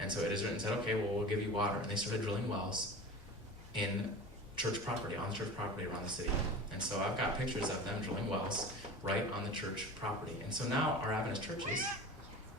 And so it is written, said, okay, well, we'll give you water. And they started drilling wells in church property, on the church property around the city. And so I've got pictures of them drilling wells right on the church property. And so now our Adventist churches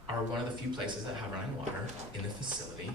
are one of the few places that have running water in the facility.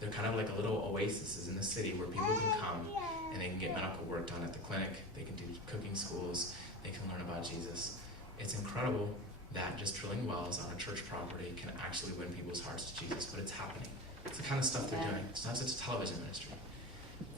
They're kind of like a little oases in the city where people can come and they can get medical work done at the clinic. They can do cooking schools. They can learn about Jesus. It's incredible that just drilling wells on a church property can actually win people's hearts to Jesus, but it's happening. It's the kind of stuff they're doing. It's not just a television ministry.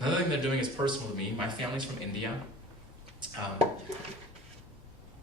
Another thing they're doing is personal to me. My family's from India.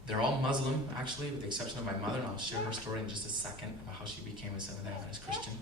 They're all Muslim, actually, with the exception of my mother, and I'll share her story in just a second about how she became a Seventh-day Adventist Christian.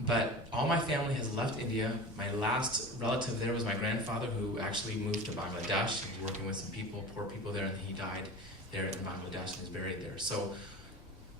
But all my family has left India. My last relative there was my grandfather, who actually moved to Bangladesh. He was working with some people, poor people there, and he died there in Bangladesh and is buried there. So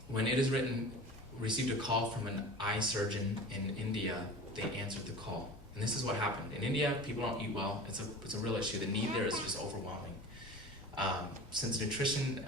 when it is written, received a call from an eye surgeon in India, they answered the call. And this is what happened. In India, people don't eat well. It's a real issue. The need there is just overwhelming. Since nutrition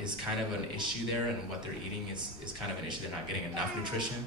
is kind of an issue there, and what they're eating is kind of an issue, they're not getting enough nutrition,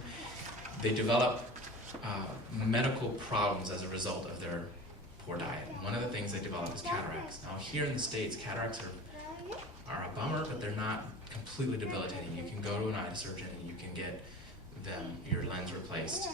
they develop medical problems as a result of their poor diet. And one of the things they develop is cataracts. Now here in the States, cataracts are a bummer, but they're not completely debilitating. You can go to an eye surgeon and you can get your lens replaced.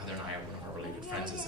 Heather and I, one of our really good friends, is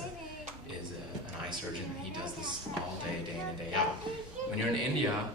an eye surgeon, and he does this all day in and day out. When you're in India,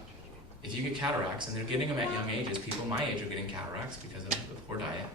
if you get cataracts, and they're getting them at young ages, people my age are getting cataracts because of the poor diet,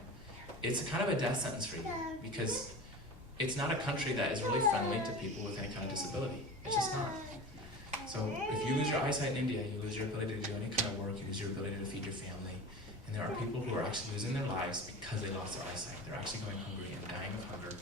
it's a kind of a death sentence for you, because it's not a country that is really friendly to people with any kind of disability. It's just not. So if you lose your eyesight in India, you lose your ability to do any kind of work, you lose your ability to feed your family. And there are people who are actually losing their lives because they lost their eyesight. They're actually going hungry and dying of hunger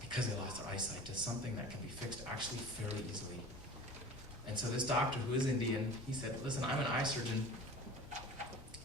because they lost their eyesight to something that can be fixed actually fairly easily. And so this doctor, who is Indian, he said, listen, I'm an eye surgeon.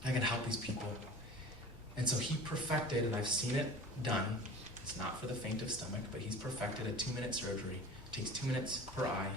I can help these people. And so he perfected, and I've seen it done, it's not for the faint of stomach, but he's perfected a 2-minute surgery. It takes 2 minutes per eye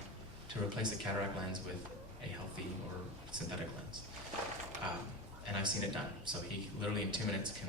to replace a cataract lens with a healthy or synthetic lens. And I've seen it done. So he literally in 2 minutes can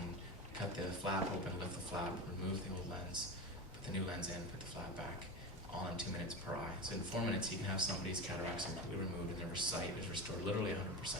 cut the flap open, lift the flap, remove the old lens, put the new lens in, put the flap back, all in 2 minutes per eye. So in 4 minutes, he can have somebody's cataracts completely removed and their sight is restored literally 100%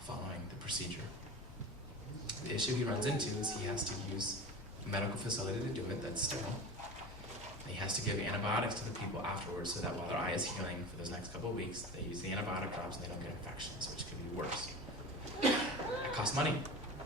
following the procedure. The issue he runs into is he has to use a medical facility to do it that's sterile. And he has to give antibiotics to the people afterwards so that while their eye is healing for those next couple of weeks, they use the antibiotic drops and they don't get infections, which could be worse. It costs money.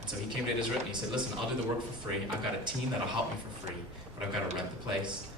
And so he came to it as written. He said, listen, I'll do the work for free. I've got a team that'll help me for free, but I've got to rent the place,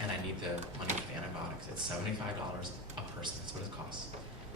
and I need the money for the antibiotics. It's $75 a person. That's what it costs.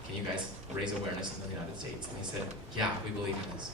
Can you guys raise awareness in the United States? And they said, yeah, we believe in this.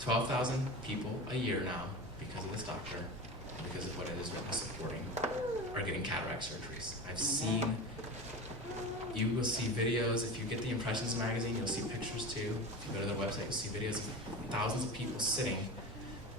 12,000 people a year now, because of this doctor, and because of what it is written supporting, are getting cataract surgeries. I've seen, you will see videos, if you get the Impressions magazine, you'll see pictures too. If you go to their website, you'll see videos of thousands of people sitting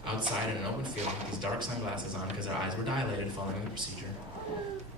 outside in an open field with these dark sunglasses on because their eyes were dilated following the procedure.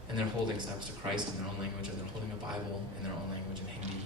And they're holding steps to Christ in their own language, or they're holding a Bible in their own language in Hindi,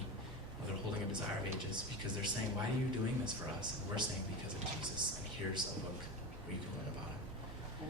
or they're holding a Desire of Ages, because they're saying, why are you doing this for us? And we're saying, because of Jesus. And here's a book where you can learn about it.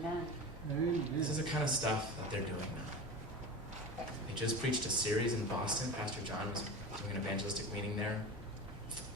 Amen. This is the kind of stuff that they're doing now. They just preached a series in Boston. Pastor John was doing an evangelistic meeting there.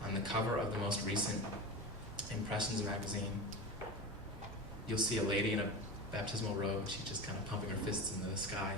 On the cover of the most recent Impressions magazine, you'll see a lady in a baptismal robe. She's just kind of pumping her fists into the sky.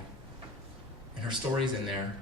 And her story's in there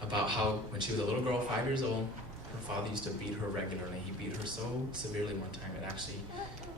about how when she was a little girl, 5 years old, her father used to beat her regularly. He beat her so severely one time it actually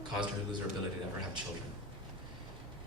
caused her to lose her ability to ever have children.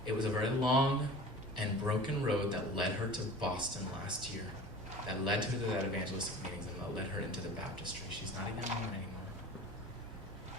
It was a very long and broken road that led her to Boston last year, that led her to that evangelistic meetings, and that led her into the baptistry. She's not even woman anymore.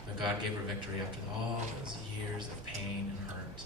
But God gave her victory after all those years of pain and hurt.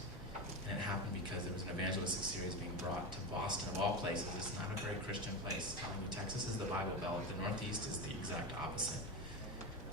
And it happened because there was an evangelistic series being brought to Boston, of all places. It's not a very Christian place. I'm telling you, Texas is the Bible Belt. The Northeast is the exact opposite.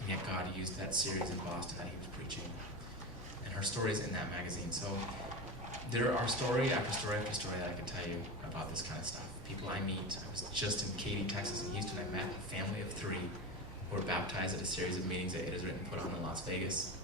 And yet God used that series in Boston that he was preaching. And her story is in that magazine. So there are story after story after story that I can tell you about this kind of stuff. People I meet. I was just in Katy, Texas, and Houston. I met a family of 3 who were baptized at a series of meetings that It Is Written put on in Las Vegas.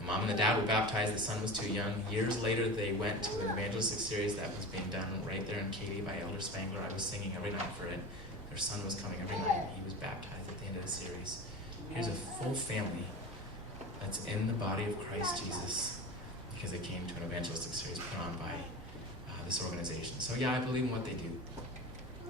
The mom and the dad were baptized. The son was too young. Years later, they went to an evangelistic series that was being done right there in Katy by Elder Spangler. I was singing every night for it. Their son was coming every night. He was baptized at the end of the series. Here's a full family that's in the body of Christ Jesus because they came to an evangelistic series put on by this organization. So yeah, I believe in what they do.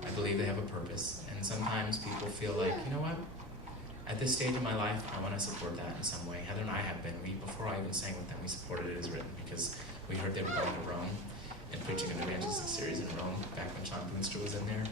I believe they have a purpose. And sometimes people feel like, you know what? At this stage of my life, I want to support that in some way. Heather and I have been. Before I even sang with them, we supported It Is Written because we heard they were going to Rome and preaching an evangelistic series in Rome back when Sean Boonster was in there.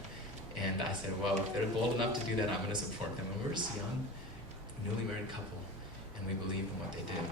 And I said, well, if they're bold enough to do that, I'm going to support them. And we were just a young, newly married couple, and we believed in what they did.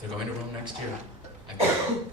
They're going to Rome next year again.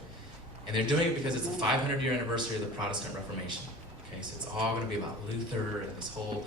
And they're doing it because it's the 500-year anniversary of the Protestant Reformation. Okay, so it's all going to be about Luther and this whole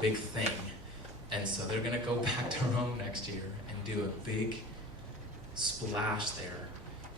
big thing. And so they're going to go back to Rome next year and do a big splash there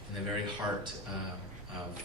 in the very heart of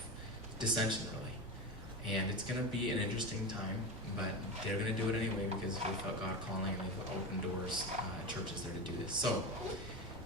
dissension, really. And it's going to be an interesting time, but they're going to do it anyway because we felt God calling and they've opened doors at churches there to do this. So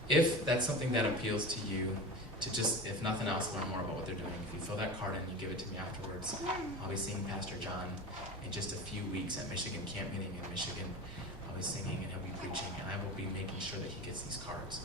if that's something that appeals to you, to just, if nothing else, learn more about what they're doing. If you fill that card in, you give it to me afterwards. I'll be seeing Pastor John in just a few weeks at Michigan Camp Meeting in Michigan. I'll be singing and he'll be preaching, and I will be making sure that he gets these cards.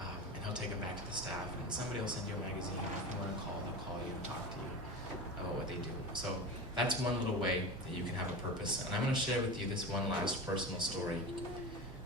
And he'll take them back to the staff, and somebody will send you a magazine. If you want to call, they'll call you and talk to you about what they do. So that's one little way that you can have a purpose. And I'm going to share with you this one last personal story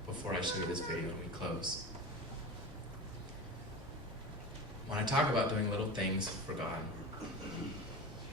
before I show you this video and we close. When I talk about doing little things for God,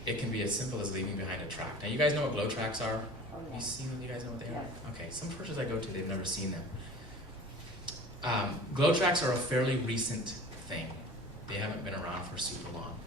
it can be as simple as leaving behind a tract. Now, you guys know what glow tracts are? You seen them? You guys know what they are? Okay, some churches I go to, they've never seen them. Glow tracts are a fairly recent thing. They haven't been around for super long.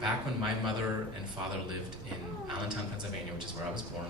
Back when my mother and father lived in Allentown, Pennsylvania, which is where I was born,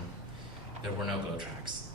there were no glow tracts.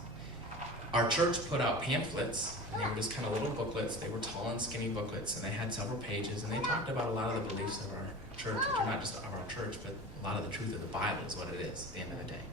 Our church put out pamphlets, and they were just kind of little booklets. They were tall and skinny booklets, and they had several pages, and they talked about a lot of the beliefs of our church, which are not just of our church, but a lot of the truth of the Bible is what it is at the end of the day.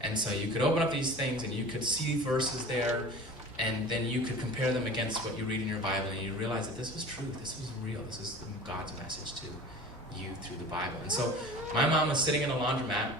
And so you could open up these things, and you could see verses there, and then you could compare them against what you read in your Bible, and you realize that this was truth, this was real, this is God's message to you through the Bible. And so my mom was sitting in a laundromat,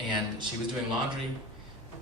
and she was doing laundry.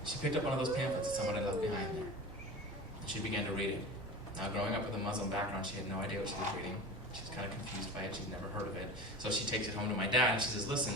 She picked up one of those pamphlets that someone had left behind there, and she began to read it. Now, growing up with a Muslim background, she had no idea what she was reading. She was kind of confused by it. She'd never heard of it. So she takes it home to my dad, and she says, listen,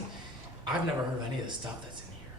I've never heard of any of the stuff that's in here.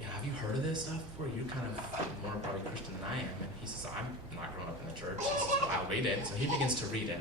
You know, have you heard of this stuff before? You're kind of more probably Christian than I am. And he says, I'm not growing up in the church. He says, well, I'll read it. So he begins to read it.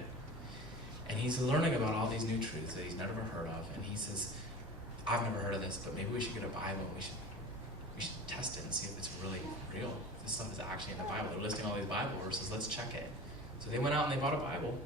And he's learning about all these new truths that he's never heard of. And he says, I've never heard of this, but maybe we should get a Bible. We should test it and see if it's really real. This stuff is actually in the Bible. They're listing all these Bible verses. Let's check it. So they went out and they bought a Bible.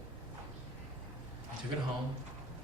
They took it home,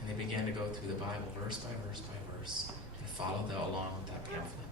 and they began to go through the Bible verse by verse by verse and follow along with that pamphlet.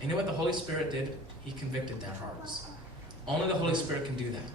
And you know what the Holy Spirit did? He convicted their hearts. Only the Holy Spirit can do that.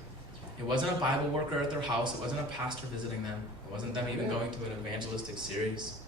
It wasn't a Bible worker at their house. It wasn't a pastor visiting them. It wasn't them even going to an evangelistic series.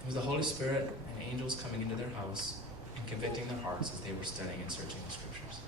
It was the Holy Spirit and angels coming into their house and convicting their hearts as they were studying and searching the Scriptures.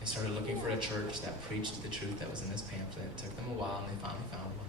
They started looking for a church that preached the truth that was in this pamphlet. It took them a while, and they finally found one.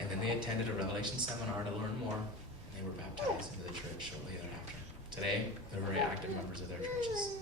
And then they attended a Revelation seminar to learn more, and they were baptized into the church shortly thereafter. Today, they're very active members of their churches.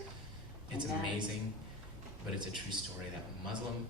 It's amazing, but it's a true story that a Muslim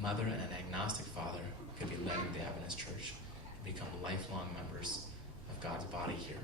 mother and an agnostic father could be led into the Adventist church and become lifelong members of God's body here.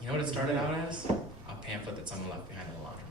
You know what it started out as? A pamphlet that someone left behind in the laundromat.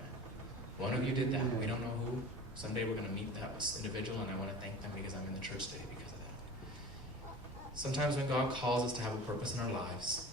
One of you did that. We don't know who. Someday we're going to meet that individual, and I want to thank them because I'm in the church today because of that. Sometimes when God calls us to have a purpose in our lives,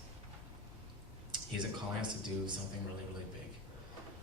He isn't calling us to do something really, really big.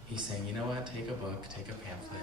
He's saying, you know what? Take a book, take a pamphlet,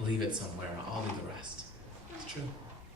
leave it somewhere. I'll do the rest. It's true.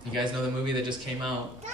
You guys know the movie that just came out?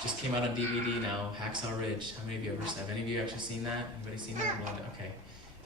Just came out on DVD now, Hacksaw Ridge. How many of you have any of you actually seen that? Anybody seen that? Okay.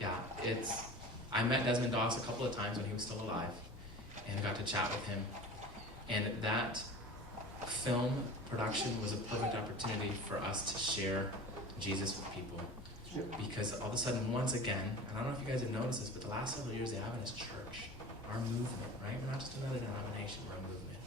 Yeah, it's I met Desmond Doss a couple of times when he was still alive and got to chat with him. And that film production was a perfect opportunity for us to share Jesus with people. Because all of a sudden, once again, and I don't know if you guys have noticed this, but the last several years, the Adventist Church, our movement, right? We're not just another denomination, we're a movement.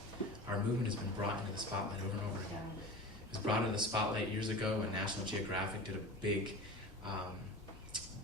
Our movement has been brought into the spotlight over and over again. It was brought into the spotlight years ago when National Geographic did a big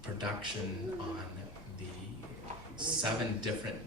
production on the 7 different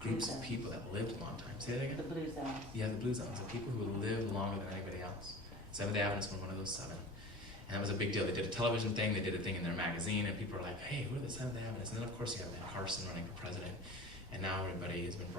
groups of people that lived a long time. Say that again? The Blue Zones. Yeah, the Blue Zones, the people who lived longer than anybody else. Seventh-day Adventists were one of those 7. And that was a big deal. They did a television thing, they did a thing in their magazine, and people were like, hey, who are the Seventh-day Adventists? And then, of course, you have Ben Carson running for president. And now everybody has been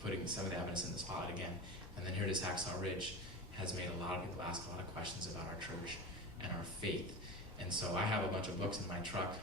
putting the Seventh-day Adventists in the spotlight again. And then here it is, Hacksaw Ridge has made a lot of people ask a lot of questions about our church and our faith. And so I have a bunch of books in my truck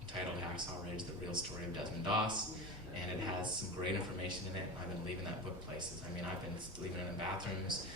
entitled Hacksaw Ridge, The Real Story of Desmond Doss. And it has some great information in it. I've been leaving that book places. I mean, I've been leaving it in bathrooms.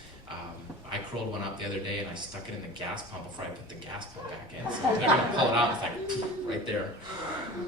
I curled one up the other day and I stuck it in the gas pump before I put the gas pump back in. So they're going to pull it out and it's like right there.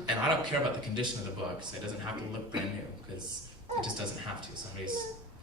And I don't care about the condition of the book, so it doesn't have to look brand new because it just doesn't have to. Somebody's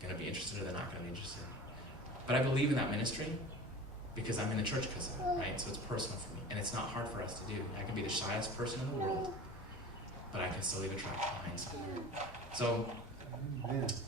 going to be interested or they're not going to be interested. But I believe in that ministry because I'm in the church because of it, right? So it's personal for me and it's not hard for us to do. I can be the shyest person in the world, but I can still leave a track behind somewhere. So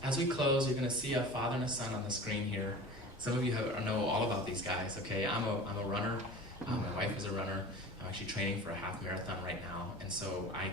as we close, you're going to see a father and a son on the screen here. Some of you know all about these guys, okay? I'm a runner. My wife is a runner. I'm actually training for a half marathon right now. And so I'm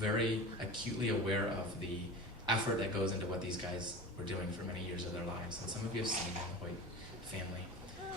very acutely aware of the effort that goes into what these guys were doing for many years of their lives. And some of you have seen the Hoyt family.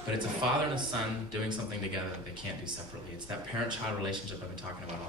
But it's a father and a son doing something together that they can't do separately. It's that parent-child relationship I've been talking about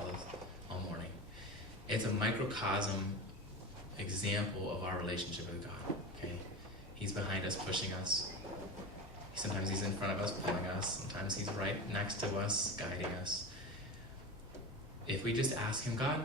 all morning. It's a microcosm example of our relationship with God, okay? He's behind us, pushing us. Sometimes he's in front of us, pulling us. Sometimes he's right next to us, guiding us. If we just ask him, God,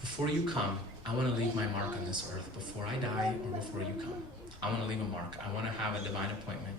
before you come, I want to leave my mark on this earth. Before I die or before you come, I want to leave a mark. I want to have a divine appointment.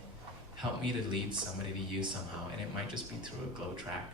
Help me to lead somebody to you somehow. And it might just be through a glow track.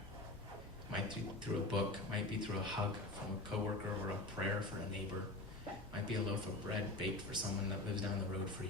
It might be through a book. It might be through a hug from a coworker or a prayer for a neighbor. Might be a loaf of bread baked for someone that lives down the road from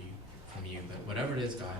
you. But whatever it is, God,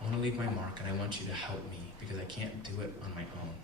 I want to leave my mark and I want you to help me because I can't do it on my own.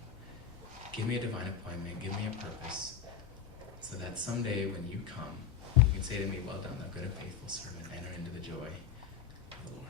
Give me a divine appointment, give me a purpose, so that someday when you come, you can say to me, well done, thou good and faithful servant, enter into the joy of the Lord.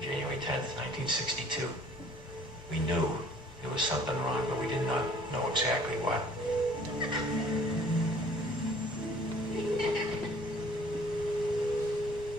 January 10th, 1962. We knew there was something wrong, but we did not know exactly what.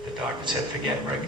The doctor said, forget Rick.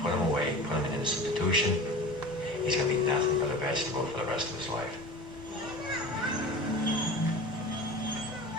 Put him away, put him in an institution. He's going to be nothing but a vegetable for the rest of his life.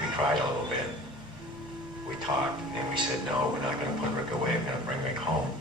We cried a little bit. We talked, and then we said, no, we're not going to put Rick away. We're going to bring Rick home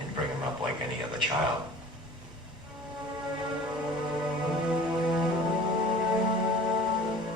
and bring him up like any other child.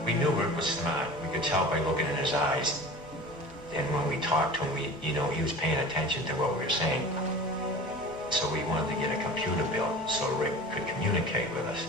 We knew Rick was smart. We could tell by looking in his eyes. And when we talked to him, he was paying attention to what we were saying. So we wanted to get a computer built so Rick could communicate with us.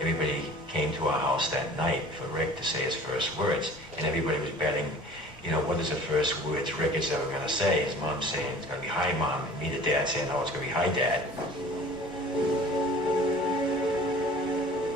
Everybody came to our house that night for Rick to say his first words, and everybody was betting, what is the first words Rick is ever going to say? His mom's saying, it's going to be hi, Mom. And me, the dad, saying, oh, it's going to be hi, Dad.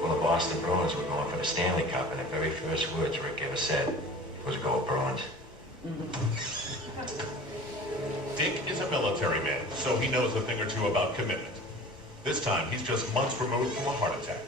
Well, the Boston Bruins were going for the Stanley Cup, and the very first words Rick ever said was, go Bruins. Dick is a military man, so he knows a thing or two about commitment. This time, he's just months removed from a heart attack.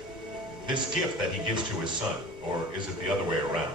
This gift that he gives to his son, or is it the other way around?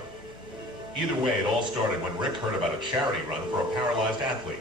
Either way, it all started when Rick heard about a charity run for a paralyzed athlete.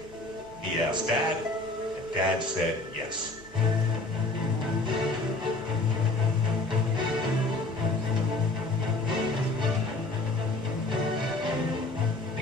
He asked Dad, and Dad said yes. The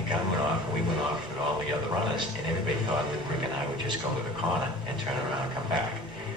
gun went off, and we went off with all the other runners, and everybody thought that Rick and I would just go to the corner and turn around and come back.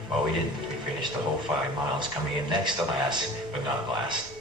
Well, we didn't. We finished the whole 5 miles, coming in next to last, but not last.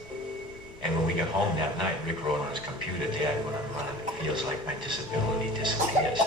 And when we got home that night, Rick wrote on his computer, Dad, when I'm running, it feels like my disability disappears.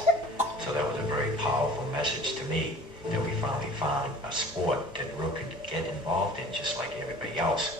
So that was a very powerful message to me, that we finally found a sport that Rick could get involved in just like everybody else.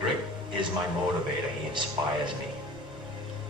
Rick is my motivator. He inspires me.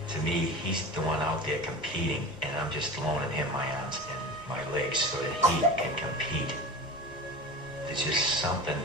To me, he's the one out there competing, and I'm just loaning him my arms and my legs so that he can compete. There's just something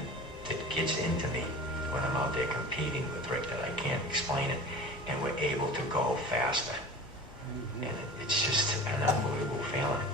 that gets into me when I'm out there competing with Rick that I can't explain it, and we're able to go faster. And it's just an unbelievable feeling.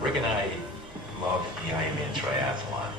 Rick and I love the Ironman triathlon.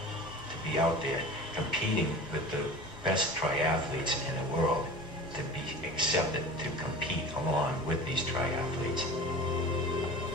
To be out there competing with the best triathletes in the world, to be accepted to compete along with these triathletes.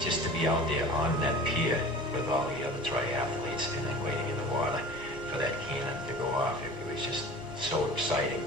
Just to be out there on that pier with all the other triathletes and then waiting in the water for that cannon to go off. It was just so exciting.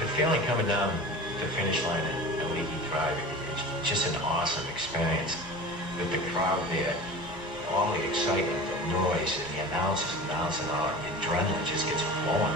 The feeling coming down the finish line at Leahy Drive, it's just an awesome experience. With the crowd there, all the excitement, the noise, and the announcers announcing all, the adrenaline just gets flowing.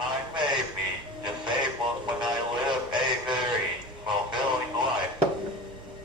I may be disabled, but I live a very fulfilling life.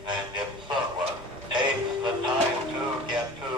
And if someone takes the time to get to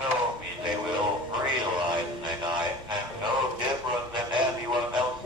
know me, they will realize that I am no different than anyone else.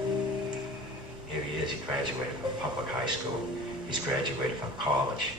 Here he is. He graduated from public high school. He's graduated from college.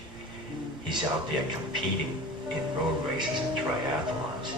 He's out there competing in road races and triathlons.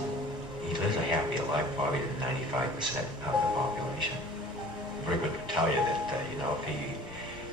He lives a happier life probably than 95% of the population. Rick would tell you that,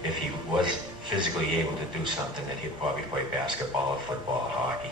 if he was physically able to do something, that he'd probably play basketball or football or hockey.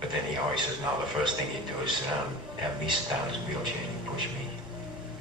But then he always says, no, the first thing he'd do is have me sit down in his wheelchair and he'd push me.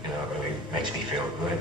It really makes me feel good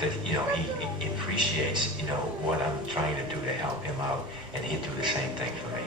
that he appreciates, what I'm trying to do to help him out, and he'd do the same thing for me.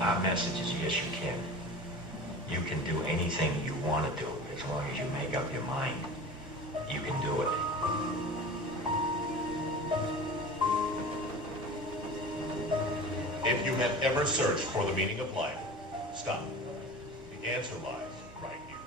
Our message is, yes, you can. You can do anything you want to do as long as you make up your mind. You can do it. If you have ever searched for the meaning of life, stop. The answer lies right here.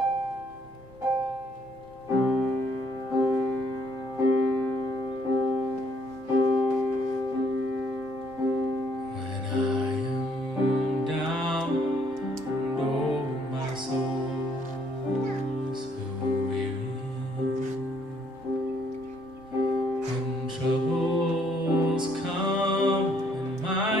Troubles come in my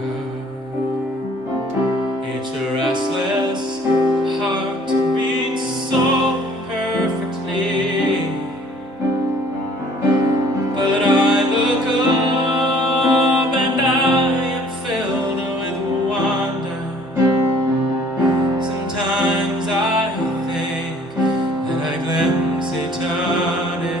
eternity.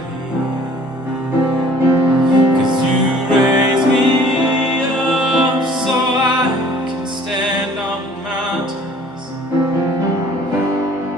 'Cause you raise me up so I can stand on mountains.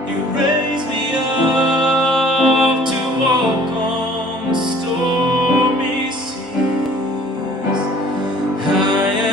You raise me up to walk on stormy seas. I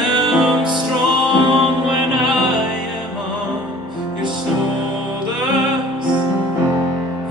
am strong when I am on your shoulders.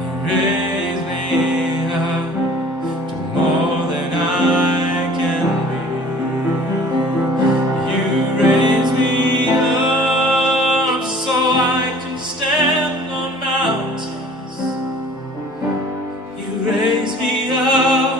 You raise me up to more than I can be. You raise me up so I can stand on mountains. You raise me up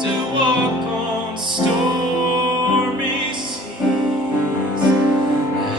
to walk on stormy seas.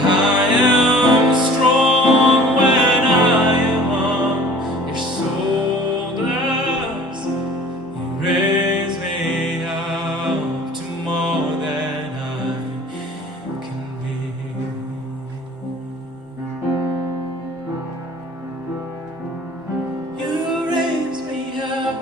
I am strong when I am on your shoulders. You raise me up to more than I can be. You raise me up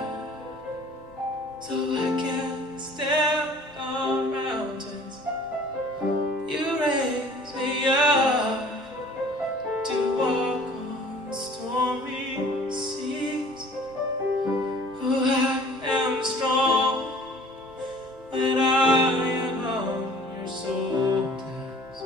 so I can stand on mountains. You raise me up to walk on stormy seas. Oh, I am strong when I am on your shoulders.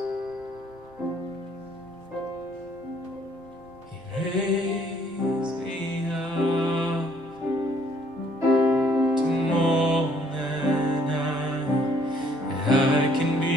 You raise me up to more than I can be.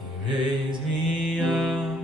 You raise me up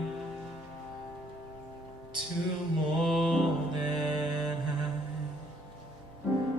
to more than I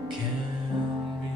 can be.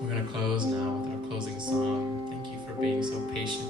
We're going to close now with our closing song. Thank you for being so patient.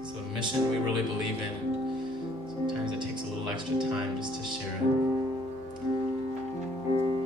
It's a mission we really believe in. Sometimes it takes a little extra time just to share it.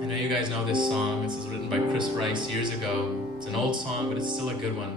I know you guys know this song. This was written by Chris Rice years ago. It's an old song, but it's still a good one.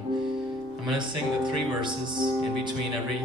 I'm going to sing the 3 verses. In between every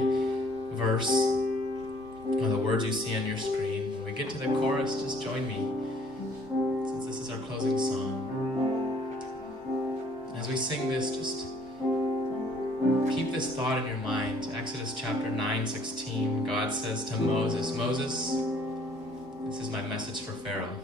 verse are the words you see on your screen. When we get to the chorus, just join me, since this is our closing song. As we sing this, just keep this thought in your mind. Exodus chapter 9:16, God says to Moses, Moses, this is my message for Pharaoh.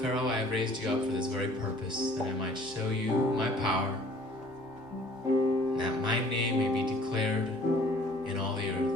Pharaoh, I have raised you up for this very purpose, that I might show you my power, and that my name may be declared in all the earth.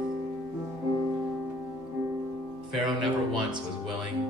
Pharaoh never once was willing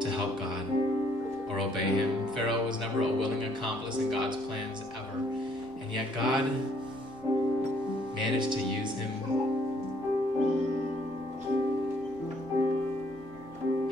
to help God or obey him. Pharaoh was never a willing accomplice in God's plans ever. And yet God managed to use him.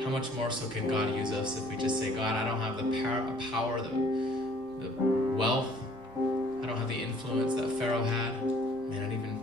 How much more so can God use us if we just say, God, I don't have the power, the wealth, I don't have the influence that Pharaoh had. I don't even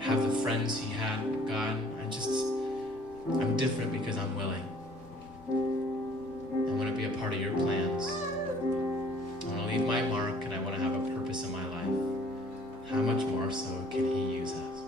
have the friends he had. God, I'm different because I'm willing. I want to be a part of your plans. I want to leave my mark, and I want to have a purpose in my life. How much more so can he use us?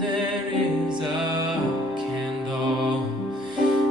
There is a candle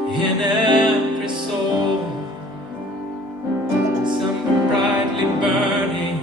in every soul, some brightly burning,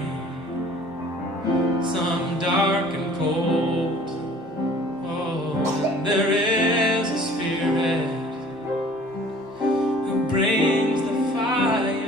some dark and cold. Oh, there is a spirit who brings the fire.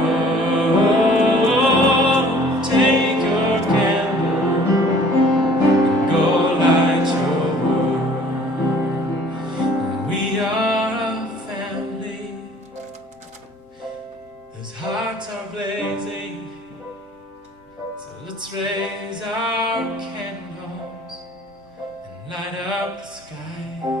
up the sky,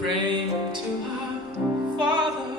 praying to our Father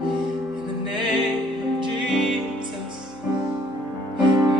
in the name of Jesus.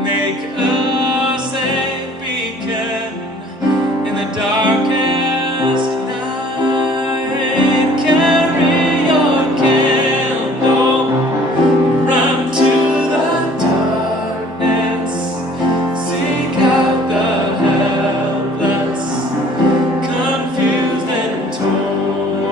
Make us a beacon in the darkest night. Carry your candle, run to the darkness, seek out the helpless, confused and torn.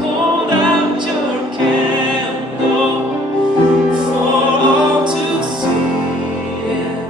Hold out your candle for all to see it.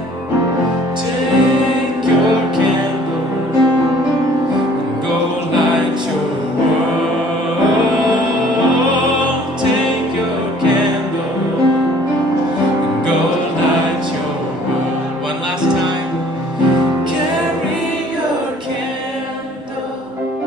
Take your candle and go light your world. Take your candle and go light your world. One last time. Carry your candle,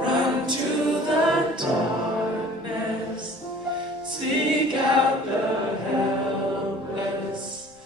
run to the darkness, seek out the helpless,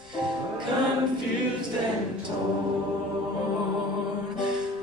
confused and torn.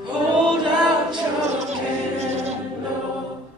Hold out your candle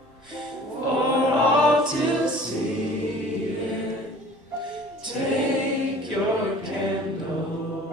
for all to see it. Take your candle,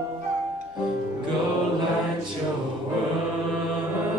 go light your world.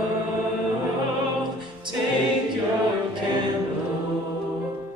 Take your candle,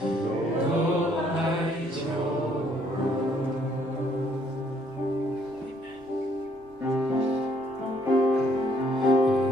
go light your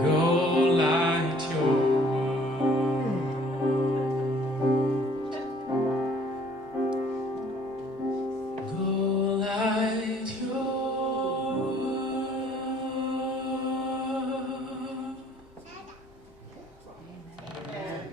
Go light your world. Go light your world. Amen.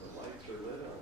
The lights are lit up.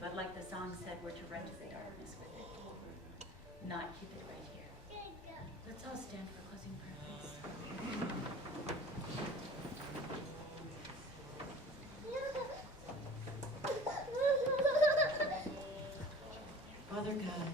But like the song said, we're to run to the darkness with it, not keep it right here. Let's all stand for closing prayer, please. Father God,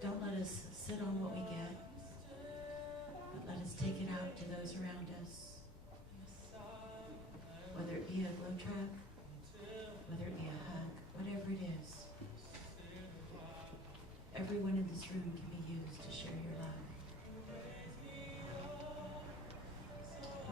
don't let us sit on what we get, but let us take it out to those around us. Whether it be a glow trap, whether it be a hug, whatever it is. Everyone in this room can be used to share your love.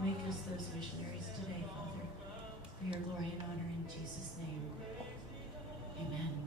Make us those missionaries today, Father, for your glory and honor in Jesus' name. Amen.